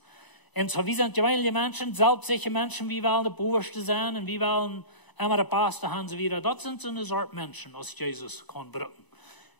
En zo, wie zijn gewöhnliche Menschen, selbstsicher Menschen, wie willen de boerste zijn, en wie willen immer der Pastor haben sie wieder. Das sind so eine Sorte Menschen, als Jesus kann brauchen.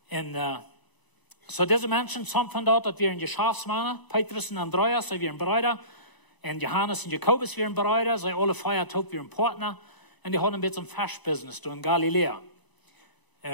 Und so diese Menschen, some von dort, dass wir ein Geschäftsmänner, Petrus und Andreas, sie wären Brüder, und Johannes und Jakobus wären Brüder, sie alle feiert top wären Partner, und die haben ein bisschen Fischbusiness in Galiläa.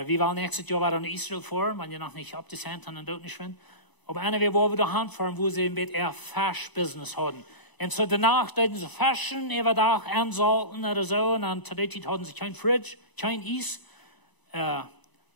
Wir wollen nächstes Jahr wieder in Israel vor, wenn ihr noch nicht abgesendet habt und dort nicht finden. Aber einer wir wollen wieder hinfahren, wo sie ein bisschen eher Fischbusiness haben. Und so danach dürfen sie fischen, jeden Tag ansalten oder so. Und dann zu der Zeit hatten sie kein Fridge, kein Eis.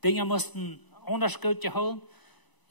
Dinge mussten anders gut geholt.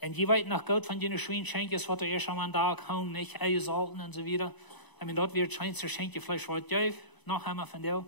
Und je weit nach Gott von jenen Schweinen schenken, ist, was er erst am Tag haben, nicht einsalten und so weiter. Ich meine, dort wird scheint zu schenken, vielleicht was geben, noch einmal von dir.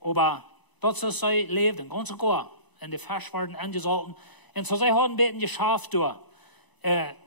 Aber dort so sie lebten, ganz gut. Und die Fisch werden angesalten. Und so sie haben ein bisschen geschafft durch.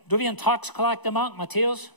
Du wie ein Taxkollector gemacht, Matthäus.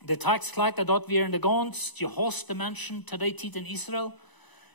Der Taxkollector dort wären die ganz gehasste Menschen zu der Zeit in Israel.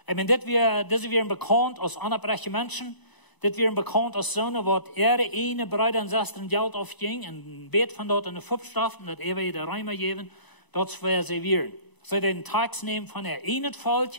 Ich meine, diese wären bekannt als anerbrechende Menschen. Das wären bekannt als Söhne, wo ihre eine Brüder und Schwestern Geld aufging und ein Bett von dort in der Fuppstraft und das ewige der Räume geben. Das wäre sie wären. Sie den Tax nehmen von der einen Volk,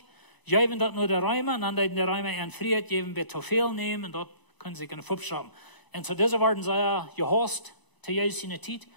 geben dort nur der Räume und dann den der Räume ihren Fried geben, wird zu viel nehmen und dort können sie keine Fuppstrafen. Und so diese werden sehr gehasst zu Jesus in der Zeit.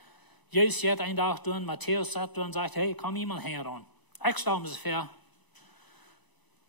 Jesus hat einen Tag tun, Matthäus sagt und sagt, hey, komm hier mal heran. Ich stelle es vor.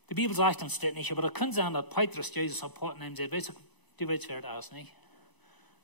Die Bibel sagt uns das nicht, aber da kann sein, dass Petrus Jesus auf Porten nimmt und sagt, weißt du weißt, wer das ist, nicht?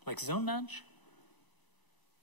Like so ein Mensch.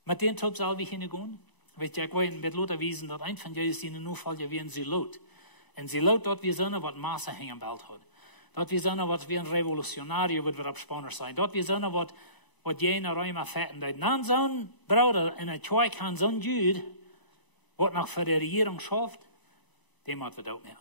Mit dem Top soll ich hingehen. Weißt du, ich wollte mit Lothar wiesen, dass ein von Jesus in den Nufall ja wie ein Silot. Und Silot dort wie so eine, was Masse hängen bald hat. Dort wie so eine, was wie ein Revolutionario wird abspanner sein. Dort wie so eine, was jener Räume fetten. Dann so ein Bruder in der Zweig kann so ein Jude, was noch für die Regierung schafft, dem hat wir das mehr.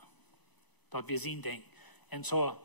Dort wir sehen denken. Und so,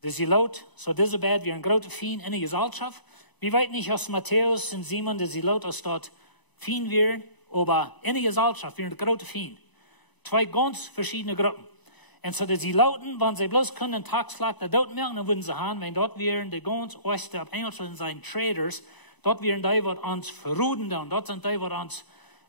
das Silot, so diese Bad wie ein großer Fien in der Gesellschaft. Wir weten nicht, aus Matthäus und Simon, der Silot aus dort Fien wären, aber in der Gesellschaft wären große Fien. Zwei ganz verschiedene Gruppen. Und so, die Leuten, wenn sie bloß können, einen Taxschlag, da dort merken, dann würden sie haben, wenn dort wären die ganz Osten, auf Englisch sind Traders, dort wären die, die uns verruden, und dort sind die, die uns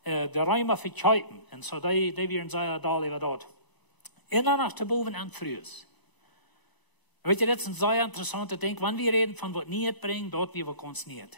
die Räume verkäufen. Und so, die wären sehr da über dort. In der Nacht zu boven an Frühes. Weet je, das ist ein sehr interessanter Ding, wenn wir reden von was nicht bringen, dort wie wir uns nicht.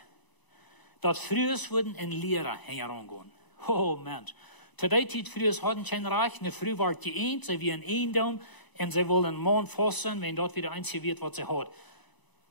Dort Frühes würden in Lehrer herangehen. Oh Mensch. Zu der Zeit früher hatten keine Reich, ne früh war die ein, sie wie ein Eindom, und sie wollen einen Mann fassen, wenn dort wieder einzig wird, was sie hat.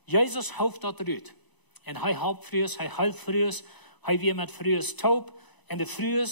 Jesus hauft dort rüt. Und er halb früher, er halb früher, er wie mit früher taub, und die früher,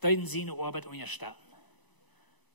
deuten seine Arbeit unterstellen.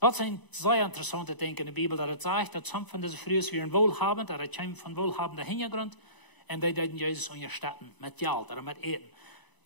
Das ist ein sehr interessanter Ding in der Bibel, dass er sagt, dass some von diesen früher wären wohlhabend, dass er kommt von wohlhabender Hintergrund, und die deuten Jesus unterstellen, mit Geld oder mit Eten.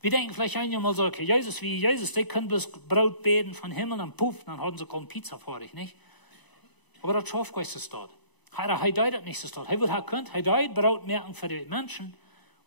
Wir denken vielleicht einmal so, okay, Jesus wie Jesus, die können bloß Brot beten von Himmel und puff, dann haben sie keine Pizza vor sich, nicht? Aber das schafft Gott es dort. Hij deed het niet zo stot. Hij wil kunt, hij deed brood merken voor de mensen,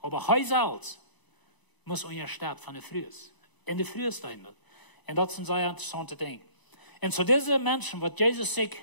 aber hij zelfs muss unterstellt von der Frühs. In der Frühs einmal. Und das sind sehr interessante Dinge. Und so diese Menschen, was Jesus sich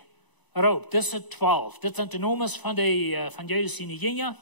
raubt, diese 12, das sind die Nomen von Jesus seine Jünger.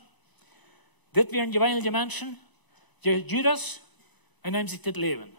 Das wären gewöhnliche Menschen, Judas, und nehmen sich das Leben.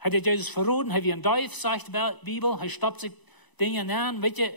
Hat Jesus verroden, hat wie ein Teufel, sagt die Bibel, er stoppt sich Dinge an, weet je,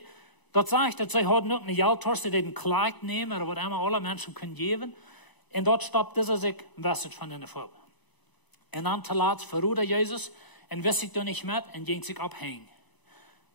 dat sagt, dat zij hadden ook een Jaltorst, die een Kleid nemen, oder was immer alle Menschen können geben, und dort stoppt dieser sich wässert von den Volk. Und dann zuletzt verrodet Jesus, und wässert er nicht mit, und ging sich abhängen.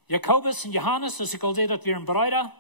Jakobus und Johannes, dus ik al zei dat wir een Brüder,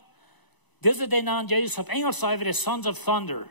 diese die namen Jesus auf Englisch sagen wir die Sons of Thunder.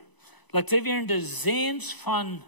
Like sie wären die Sehens von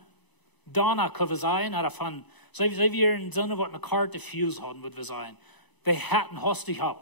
Donner, können wir sagen, oder von, sie wären so eine, was eine Karte Fuse haben, würden wir sagen. Die hatten hostig ab.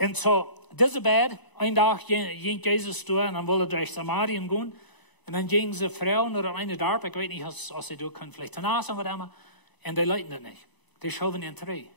Und so, diese Bad, ein Tag ging Jesus durch, und dann wollte er durch Samarien gehen, und dann gingen sie Frauen oder eine Dorf, ich weiß nicht, was sie tun können, vielleicht Tanas oder was immer, und die leiten das nicht. Die schauen in drei.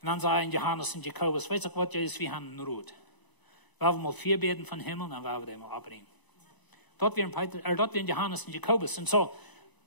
Und dann sagen Johannes und Jakobus, weißt du was, Jesus, wir haben eine Ruhe. Wir haben mal 4 beten von Himmel, dann werden wir die mal abbringen. Dort wären Johannes und Jakobus. Und so,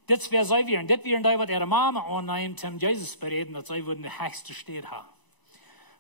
das wäre sie wären. Das wären die, was ihre Mama annimmt, um Jesus bereden, dass sie würden die höchste Stadt haben.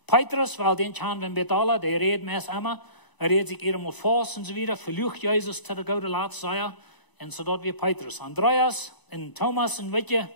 Petrus, weil den kann wir mit alle, der redet meist immer, redet sich einmal fast und so wieder, verlucht Jesus zu der gute Laatszeier, und so dort wie Petrus. Andreas und Thomas und welche,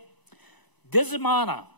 diese Männer,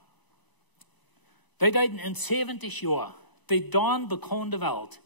die deuten in 70 Jahren, die dann bekannte Welt,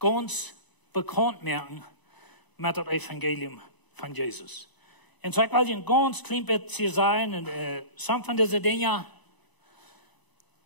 ganz bekannt merken mit dem Evangelium von Jesus. Und so ich will Ihnen ganz klein bisschen sagen, und some von diesen Dingen,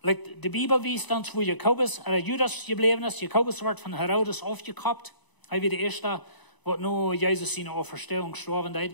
like die Bibel wies uns, wo Judas geblieben ist. Jakobus wird von Herodes aufgekappt. Er war der Erste, der nur Jesus seine Auferstehung gestorben hat,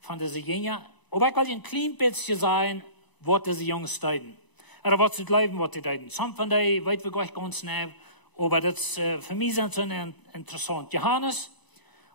von diesen Jüngern. Aber ich will Ihnen ein klein bisschen sagen, was diese Jungs deuten. Oder was sie glauben, was sie deuten. Some von denen weit wir gleich ganz nah, aber das für mich sind sie interessant. Johannes,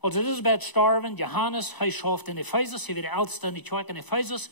als Elisabeth starben, Johannes, er schafft in Ephesus, er war der Älteste in der Kirche in Ephesus.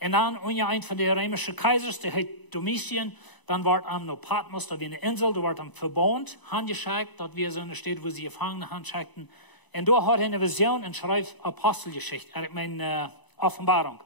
Und dann, ein von den römischen Kaisers, der heißt Domitian, dann war am noch Patmos, da wie eine Insel, da war am Verbund, handgeschickt, dort wie so eine Stadt, wo sie Gefangene handschickten. Und da hat er eine Vision und schreibt Apostelgeschichte, ich meine Offenbarung.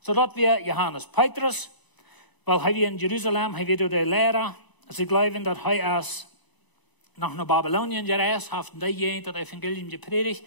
So dort wir Johannes. Petrus, weil er wie in Jerusalem, er wieder der Lehrer, sie glauben, dass er erst nach Babylonien gereist hat, und die das Evangelium gepredigt,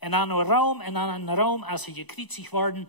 und dann nach Rom, und dann in Rom, als er gekreuzigt worden.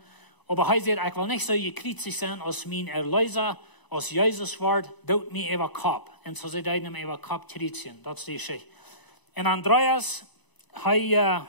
Aber er sagt, ich will nicht so gekreuzigt sein, als mein Erlöser, als Jesus wird, tut mir über Kopf. Und so sie deuten ihm über Kopf kreuzigen. Das ist die Geschichte. Und Andreas, er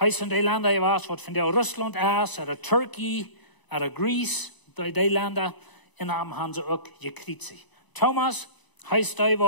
ist in den Ländern, was von der Russland ist, oder Türkei, oder Greece, die Länder, und dann haben sie auch gekreuzigt. Thomas heißt der,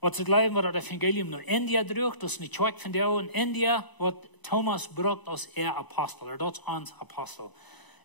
was sie glauben, was das Evangelium nach Indien drückt, das ist nicht Kirche von der in Indien, was Thomas braucht als Apostel, oder das ist uns Apostel.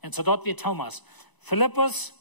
Und so dort wird Thomas. Philippus,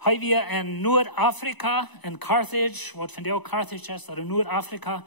haben wir in Nordafrika, in Carthage, was von der Carthage ist, oder Nordafrika,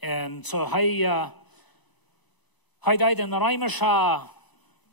und so er den römischen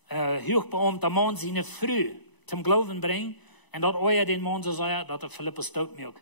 Hochbeamter Mann seine früh zum Glauben bringen, und dort euer den Mann so sagt, dass der Philippus dort mögt.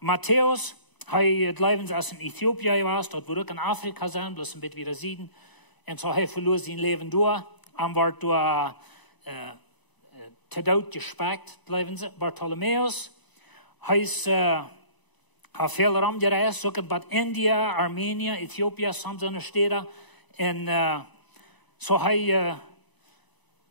Matthäus, glauben sie, als in Äthiopien war, dort wo in Afrika sein, bloß ein bisschen wieder Süden. Und so verlor sein Leben durch, und war durch zu Tod gespeckt, glauben sie. Bartholomäus, hat viel rumgereist, sogar bei Indien, Armenien, Äthiopien, so seine Städte. Und so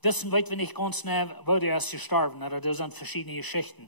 dessen weit wir nicht ganz nah, wurde er erst gestorben, oder das sind verschiedene Geschichten.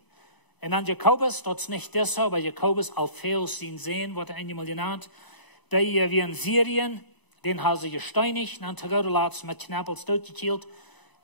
Und dann Jakobus, das ist nicht deshalb, aber Jakobus Alphaeus ihn sehen, wurde einmal genannt. Der wie in Syrien, den haben sie gesteinigt, dann Tagodolatz mit Knabels durchgekillt.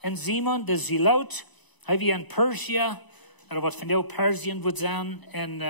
Und Simon, der Silot, wie in Persien, oder was von der Persien wird sein, und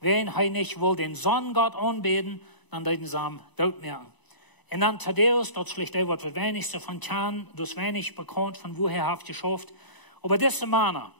wenn er nicht will den Sonnengott anbeten, dann werden sie am dort merken. Und dann Thaddäus, das schlicht der, was wir wenigste von kann, das wenig bekannt, von woher habt geschafft. Aber diese Männer,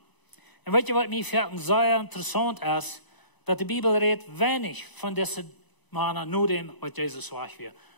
und weißt du, was mir sehr interessant ist, dass die Bibel redet wenig von diesen Männern, nur dem, was Jesus war.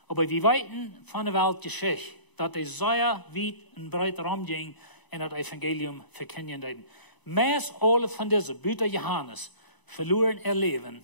Aber wir weiten von der Weltgeschichte, dass die sehr weit und breit rumging in das Evangelium verkündigen. Meist alle von diesen, Büter Johannes, verloren ihr Leben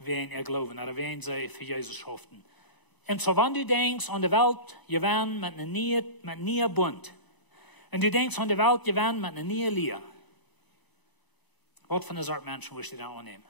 wen glauben, oder wen sie für Jesus schuften. Und so, wenn du denkst an die Welt, je werden mit einem neuen Bund, und du denkst an die Welt, je werden mit einer neuen Lehre, was von der Sorte Menschen willst du da annehmen?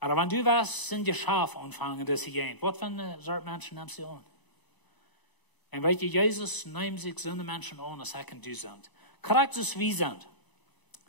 Aber wenn du was in die Schafe anfangen, das sie gehen, was von der Sorte Menschen nimmst du an? Und weißt du, Jesus nimmt sich so eine Menschen an, als er du sind. Charakters wie sind.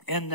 Und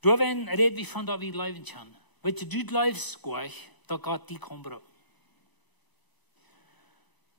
du wenn red wie von da wie leben kann. Weißt du lebst gleich, da Gott die kommt. Du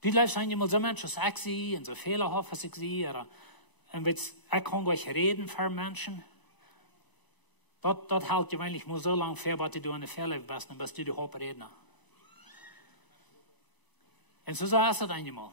lebst einmal so Menschen, als ich sie, und so fehlerhaft, als ich sie, oder und ich kann gleich reden für Menschen. Das hält dir eigentlich nur so lange für, was du in der Fehler bist, bis du die Hauptredner. Und so ist es einmal.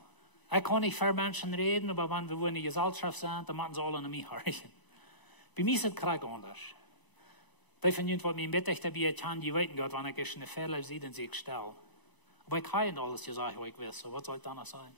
Ich kann nicht für Menschen reden, aber wenn wir in der Gesellschaft sind, dann machen sie alle an mich hören. Bei mir ist es Krieg anders. Die von ihnen, was mir mittig dabei kann, die weten Gott, wenn ich eine Fehler sehe, dann sehe ich still. Aber ich kann nicht alles sagen, was ich weiß. So, was soll ich dann noch sagen?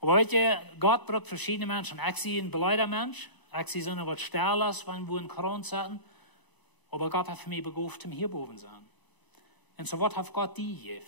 Aber weißt du, Gott braucht verschiedene Menschen. Ich sehe einen beleidigten Mensch. Ich sehe so eine, was still ist, wenn wir in Koran sitzen. Aber Gott hat für mich berufen, hier oben zu sein. Und so, was hat Gott die gegeben?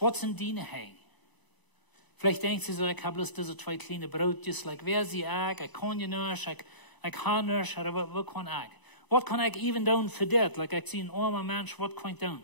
Was sind die Hänge? Vielleicht denkt sie so, ich habe bloß diese 2 kleine Brotjes, like, wer sie ich kann ja nicht, ich kann nicht, aber was kann ich? Was kann ich even tun für das? Like, ich sehe einen armen Mensch, was kann ich tun?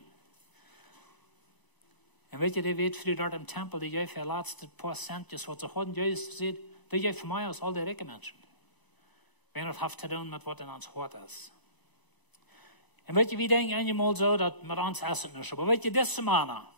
Und weet je, die weet für dort im Tempel, die geeft für laatste paar Centjes, was sie haben, Jesus sieht, die geeft für mich aus all die reichen Menschen. Wenn das hat zu tun mit was in uns Hort ist. Und weet je, wie denken einmal so, dass mit uns essen nicht. Aber weet je, diese Männer,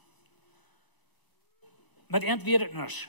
mit entweder nicht.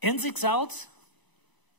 In sich selbst,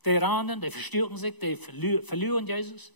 die rennen, die verstürken sich, die verlieren Jesus.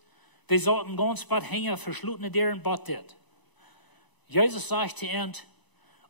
Die sollten ganz bald hängen, verschlutene deren Bottet. Jesus sagt zu ihnen,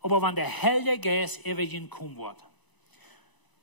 aber wenn der Heilige Geist über ihn kommen wird.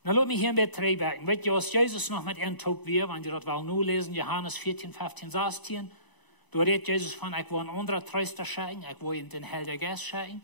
Na, lass mich hier ein bisschen reinwerken. Weißt du, als Jesus noch mit ihnen tut wir, wenn ihr das mal nur lesen, Johannes 14, 15, 16, da redet Jesus von, ich will ein anderer Tröster schicken, ich will in den Heiligen Geist schicken,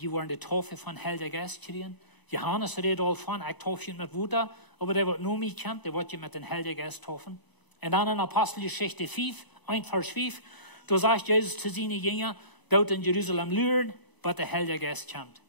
die wollen die Taufe von Heiligen Geist kriegen. Johannes redet auch von, ich taufe ihn mit Wasser, aber der wird nur mich kennt, der wird ihn mit den Heiligen Geist taufen. Und dann in Apostelgeschichte 5, 1 Vers 5, da sagt Jesus zu seinen Jüngern, dort in Jerusalem lernen, was der Heilige Geist kommt.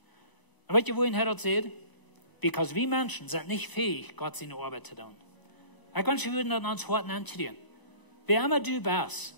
Und weißt du, wo ihn Herr sagt? Because wir Menschen sind nicht fähig, Gott seine Arbeit zu tun. Ich kann schon wieder uns heute antreten. Wer immer du bist,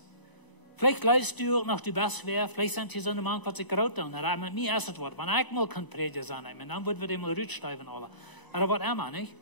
vielleicht leist du auch noch du bist wer, vielleicht sind die so eine Mann, was ich gerade tun, aber mit mir ist es was. Wenn ich mal kein Prediger sein, dann würden wir dem mal rütsteifen, alle. Aber was immer, nicht?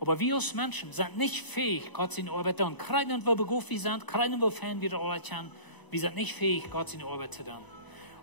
Aber wir als Menschen sind nicht fähig, Gott seine Arbeit zu tun. Keinen, wo berufen wir sind, keinen, wo Fan wir alle kennen, wir sind nicht fähig, Gott seine Arbeit zu tun.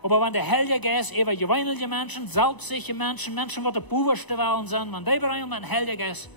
Aber wenn der Heilige Geist über gewöhnliche Menschen, selbstsichere Menschen, Menschen, die die Buberste wollen sind, wenn die bereits mit dem Heiligen Geist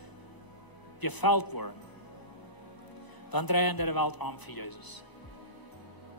gefällt worden, dann drehen die Welt an für Jesus.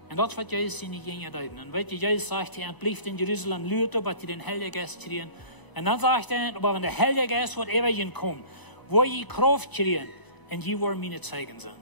Und das wird Jesus seine Jünger deuten. Und weißt du, Jesus sagt, er blieb in Jerusalem, lügt, aber die den Heiligen Geist kriegen. Und dann sagt er, aber wenn der Heilige Geist wird über ihn kommen, wo ihr Kraft kriegen, und ihr wollen meine Zeigen sein.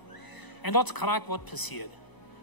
Und das ist gerade, was passiert.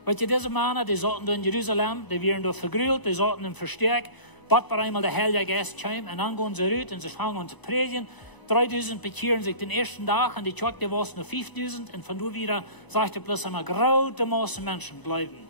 Weißt du, diese Männer, die sollten in Jerusalem, die werden da vergrüllt, die sollten ihn verstärkt, bat bei einmal der Heilige Geist kommt, und dann gehen sie raus und sie fangen an zu predigen. 3000 bekehren sich den ersten Tag, und die Tag, die war es nur 5000, und von da wieder sagt er bloß einmal, große Masse Menschen bleiben.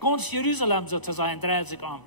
Ganz Jerusalem sozusagen dreht sich an.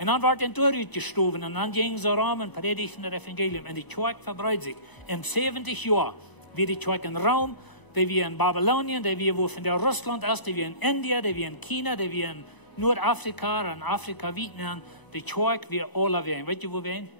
Und dann wird ein Tor gestorben, und dann gingen sie rum und predigten das Evangelium, und die Tag verbreitet sich. In 70 Jahren wird die Tag in Rom, die wir in Babylonien, die wir wo von der Russland ist, die wir in Indien, die wir in China, die wir in Nordafrika, in Afrika, Vietnam, die Tag wir alle werden. Weißt du, wo wir sind?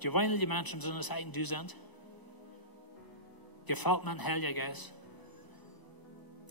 Die gewöhnlichen Menschen sind es eigentlich, du sind. Gefällt man Heiliger Geist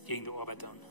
gegen die Arbeit an.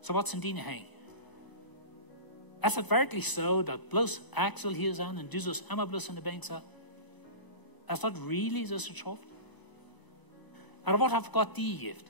So, was sind die Hänge? Ist es wirklich so, dass bloß Axel hier sind und du sollst immer bloß in der Bank sein? Ist das really so geschafft? Aber was hat Gott dir gegeben?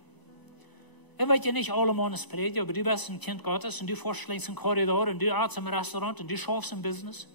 Ich weiß ja nicht alle Mann ist Prediger, aber du bist ein Kind Gottes und du vorschlägst im Korridor und du arbeitest im Restaurant und du schaffst im Business.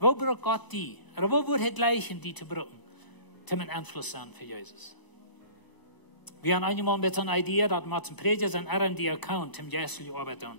Wo braucht Gott die? Oder wo wird er gleich in die zu brauchen, um einen Einfluss sein für Jesus? Wir haben einmal mit so einer Idee, dass man zum Prediger sein R&D-Account im jährlichen Arbeit tun.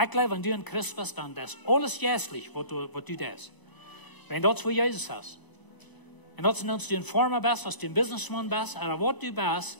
Ich glaube, wenn du ein Christ bist, dann das alles jährlich, was du das. Wenn das für Jesus hast. Und als du ein Farmer bist, als du ein Businessman bist, oder was du bist,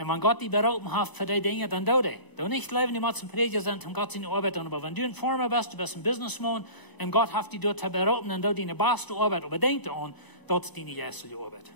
Und wenn Gott die berufen hat für die Dinge, dann do die. Du nicht leben, die mal zum Prediger sind, um Gott seine Arbeit tun. Aber wenn du ein Firma bist, du bist ein Businessman, und Gott hat dich dort berufen, dann do deine beste Arbeit, aber denk daran, das ist deine erste Arbeit.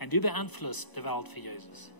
Und du beeinflusst die Welt für Jesus.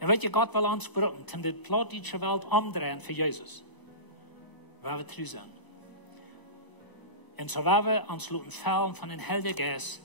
Und weet je, Gott will uns berufen, um die politische Welt umdrehen für Jesus. Waar wir treu zijn. En zo waar we ons laten vallen van een Heilige Geest,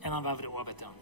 en dan waar we de Arbeit doen.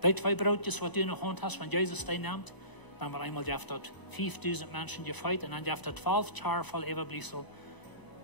Die 2 broodjes wat du in de hand hast, van Jezus die neemt, dan wir einmal jaft dat 5000 Menschen gefeit, en dan jaft dat 12 jaar vol overblijfsel,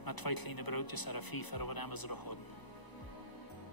met 2 kleine broodjes oder 5 oder wat immer ze nog hadden.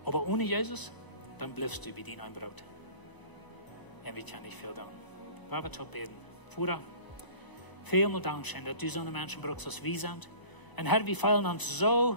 Aber ohne Jesus, dann bleibst du bei dir ein Brot. Und wir können nicht viel tun. Waar we tot beten. Vader, vielen Dank schön, dass du so eine Menschen brauchst, als wir sind. Und Herr, wir fallen uns so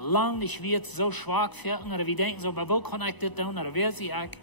lang nicht wird, so schwach fühlen, oder wir denken so, wo kann ich das tun, oder wer sie ich?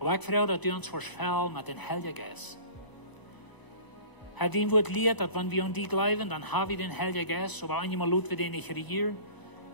Aber ich freue, dass du uns verschwellen mit dem Heiligen Geist. Herr, den wird lehrt, dass wenn wir an die glauben, dann haben wir den Heiligen Geist, aber einmal laut wir den nicht regieren.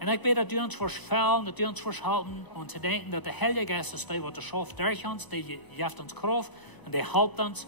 Und ich bete, dass du uns verschwellen, dass du uns verschhalten, und zu denken, dass der Heilige Geist ist, der wird schafft durch uns, der gibt uns Kraft, und der hält uns.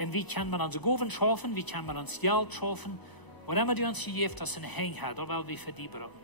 Und wie kann man uns Goven schaffen, wie kann man uns Geld schaffen, was immer du uns gegeben hast, in Häng hat, da will wir für die brauchen.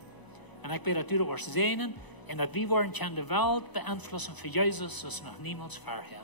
Und ich bete, dass du uns sehnen, und dass wir wollen die Welt beeinflussen für Jesus, das noch niemals vorher.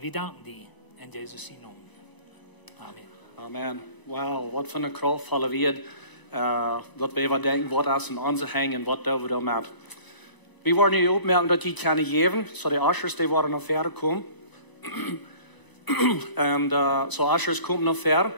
Wir danken dir in Jesus' Namen. Amen. Amen. Wow, wat voor een krachtvolle weer. Dat we wat denken, wat is in onze hang en wat doen we daarmee. We worden nu opmerken dat die kunnen geven, zo de ushers die worden naar verder komen. En zo ushers komen naar ver.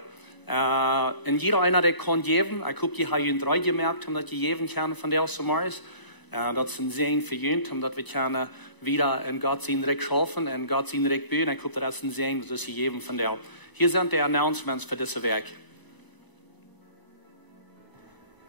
En jeder einer die kan geven. Ik hoop je hebt je 3 gemerkt, omdat je geven kan van deze morgens. Dat is een zegen voor jullie, omdat we kunnen wieder in Gott zijn rijk schaffen en Gott zijn rijk bouwen. Ik hoop dat is een zegen, dat je geven van jou. Hier zijn de announcements voor deze werk.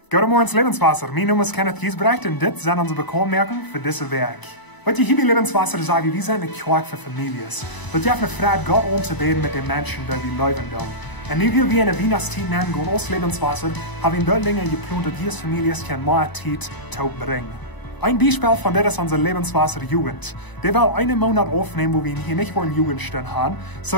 Goedemorgen Lebenswasser, mijn naam is Kenneth Giesbrecht en dit zijn onze bekommerken voor deze werk. Wat je hier bij Lebenswasser sagen, wir sind eine Kirche für Families. Und ich habe gefragt, Gott anzubeten mit den Menschen, die wir leben wollen. Und nicht wie wir in der Weihnachtszeit nennen, gehen aus Lebenswasser, haben wir dort Dinge geplant, dass diese Familien mehr Zeit zu bringen. Ein Beispiel von der ist unsere Lebenswasser-Jugend. Der will einen Monat aufnehmen, wo wir hier nicht wollen Jugendstunde haben, so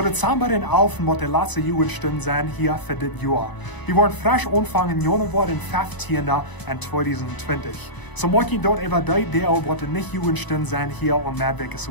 dass zusammen den Alfen, was die letzte Jugendstunde sein hier für das Jahr. Wir wollen frisch anfangen, Januar den 15. und 2020. So mag ich dort über die Deel, was die nicht Jugendstunde sein hier und mehr Weges.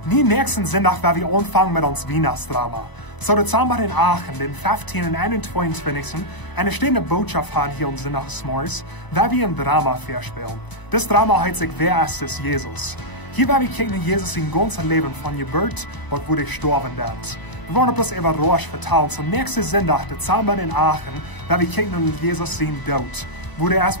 Nie nächsten Sonntag werden wir anfangen mit uns Weihnachtsdrama. So dass zusammen den Aachen, den 15. und 22. eine stehende Botschaft haben hier am Sonntagsmorgens, werden wir ein Drama vorspielen. Das Drama heißt sich, wer ist es Jesus? Hier werden wir gucken, Jesus sein ganzes Leben von Geburt, was wurde gestorben wird. Wir wollen bloß überrascht vertrauen. Zum nächsten Sonntag, zusammen in Aachen, werden wir gucken, Jesus sein Tod. Wo er erst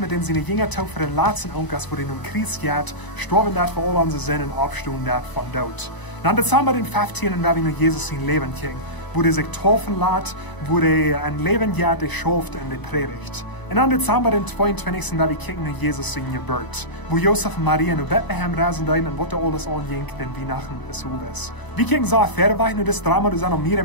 mit den seinen Jüngern für den letzten Onkas, wo er nun Krieg geht, gestorben wird für all unsere Sünden und abgestoßen wird von Tod. Dann zusammen den 15. werden wir Jesus sein Leben gucken, wo er sich taufen lässt, wo er ein Leben hat, der schafft und der predigt. Und dann Dezember, den 22. werden wir gucken, Jesus sein Geburt, wo Josef und Maria in Bethlehem reisen und was da alles anging, wenn Weihnachten ist alles. Wir gucken so verder weiter, nur das Drama, da sind noch mehrere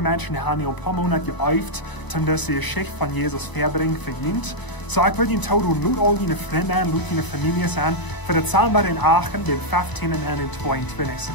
Menschen, die haben ja ein paar Monate geübt, dass sie die Geschichte von Jesus verbringen, verdient. So ich würde Ihnen tun, lud all Ihre Freunde ein, lud Ihre Familie an, für Dezember in Aachen, den 15. und den 22.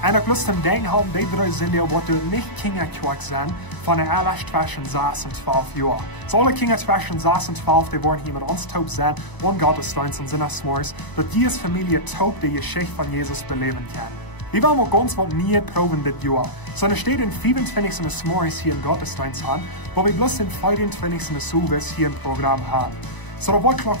En ik lust hem denken haben, die 3 sind die, die nicht Kinderkirche sind, von der allererst zwischen 6 und 12 Jahren. So alle Kinder zwischen 6 und 12, die wollen hier mit uns taub sein, und Gottesdienst und Sonntagsmorgens, dass diese Familie taub die Geschichte von Jesus beleben kann. Wir wollen auch ganz was nie proben das Jahr. Sondern steht den 25. des Morgens hier im Gottesdienst an, wo wir bloß den 25. des Service hier im Programm haben. So da wird Klock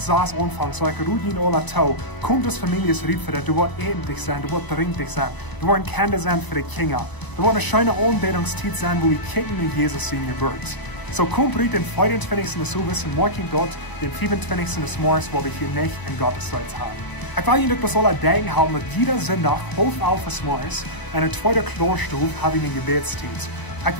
6 anfangen, so ich ruhe in aller Tau, kommt das Familienried für dich, du wirst endlich sein, du wirst trinklich sein, du wirst Kinder sein für die Kinder. Du wirst eine schöne Anbetungszeit sein, wo wir kicken in Jesus in Geburt. So kommt ruhig den 25. des Service und morgen dort den 25. des Morgens, wo wir hier nicht in Gottesdienst haben. Ich will Ihnen das alle denken haben, dass jeder Sonntag, 11 des Morgens, eine zweite Klarstufe haben wir in Gebetszeit. Ich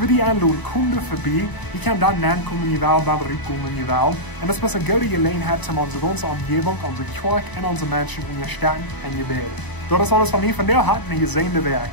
würde die einladen, komm vorbei. Ich kann dann kommen, wenn wir reinkommen, und das ist eine gute Gelegenheit, um unsere ganze Umgebung, unsere Kirche und unsere Menschen in ihr Stärken und ihr Beten. Das ist alles von mir, von der Hand, ein gesehenes Werk.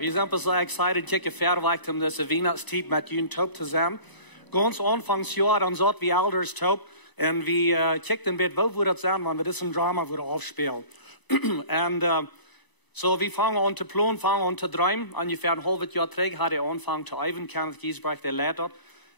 Wir sind so excited, kicke verweicht, diese Weihnachtszeit mit Ihnen taub zu sein. Ganz Anfangsjahr, dann sagt wir Elders taub, und wir kicken ein bisschen, wo das sein, wenn wir das im Drama wieder aufspielen. Und So, wir fangen an zu planen, fangen an zu träumen. Ungefähr ein halbes Jahr zurück hat angefangen zu üben, Kenneth Giesbrecht, der Leiter.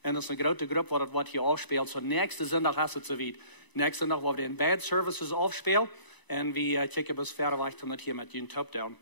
Und das ist eine große Gruppe, die hier aufspielt. So, nächsten Sonntag hast du es so weit. Nächsten Sonntag, wo wir den Bad Services aufspielen. Und wir checken bis Fähre weich, damit hier mit den Top down.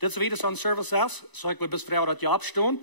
Das ist wieder so ein Service ist. So, ich will bis Frau, dass ihr abstehen.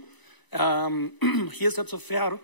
Hier ist das so fair.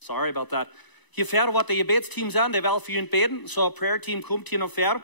Sorry about that. Hier fair, was die Gebetsteam sind, die will für ihn beten. So, ein Prayer-Team kommt hier noch fair.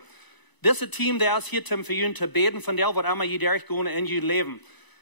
Das ist ein Team, der ist hier, für ihn zu beten, von der, was immer jeder gehen in ihr Leben.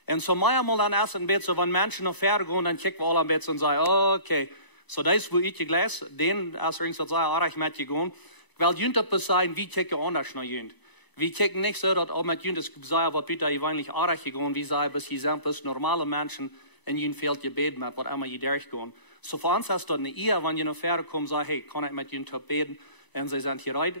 Und so, manchmal dann erst ein bisschen, so, wenn Menschen noch fair gehen, dann kicken wir alle ein bisschen und sagen, okay, so, das ist, wo ich gelesen, den, als er sagt, ich möchte gehen. Ich will jünd etwas sagen, wie kicken anders noch jünd. Wir kicken nicht so, dass auch mit jünd das sagen, was bitte ich eigentlich arg gehen, wie sagen, bis hier sind, bis normale Menschen in jünd fehlt gebeten mit, was immer jeder gehen. So, für uns ist das eine Ehe, wenn ihr noch fair kommt, sagt, hey, kann ich mit jünd beten? Und sie sind hier rein,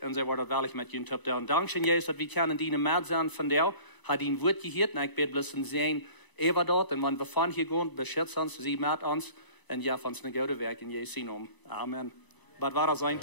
und sie werden wirklich mit jünd da. Und danke Jesus, dass wir können dienen mit sein von der, hat ihn Wort gehört, und ich bete bloß sehen, Eva dort, und wenn wir von hier gehen, beschützt uns, sie mit uns, und ja, von uns eine gute Werk in Jesu Namen. Amen. Was war das sein?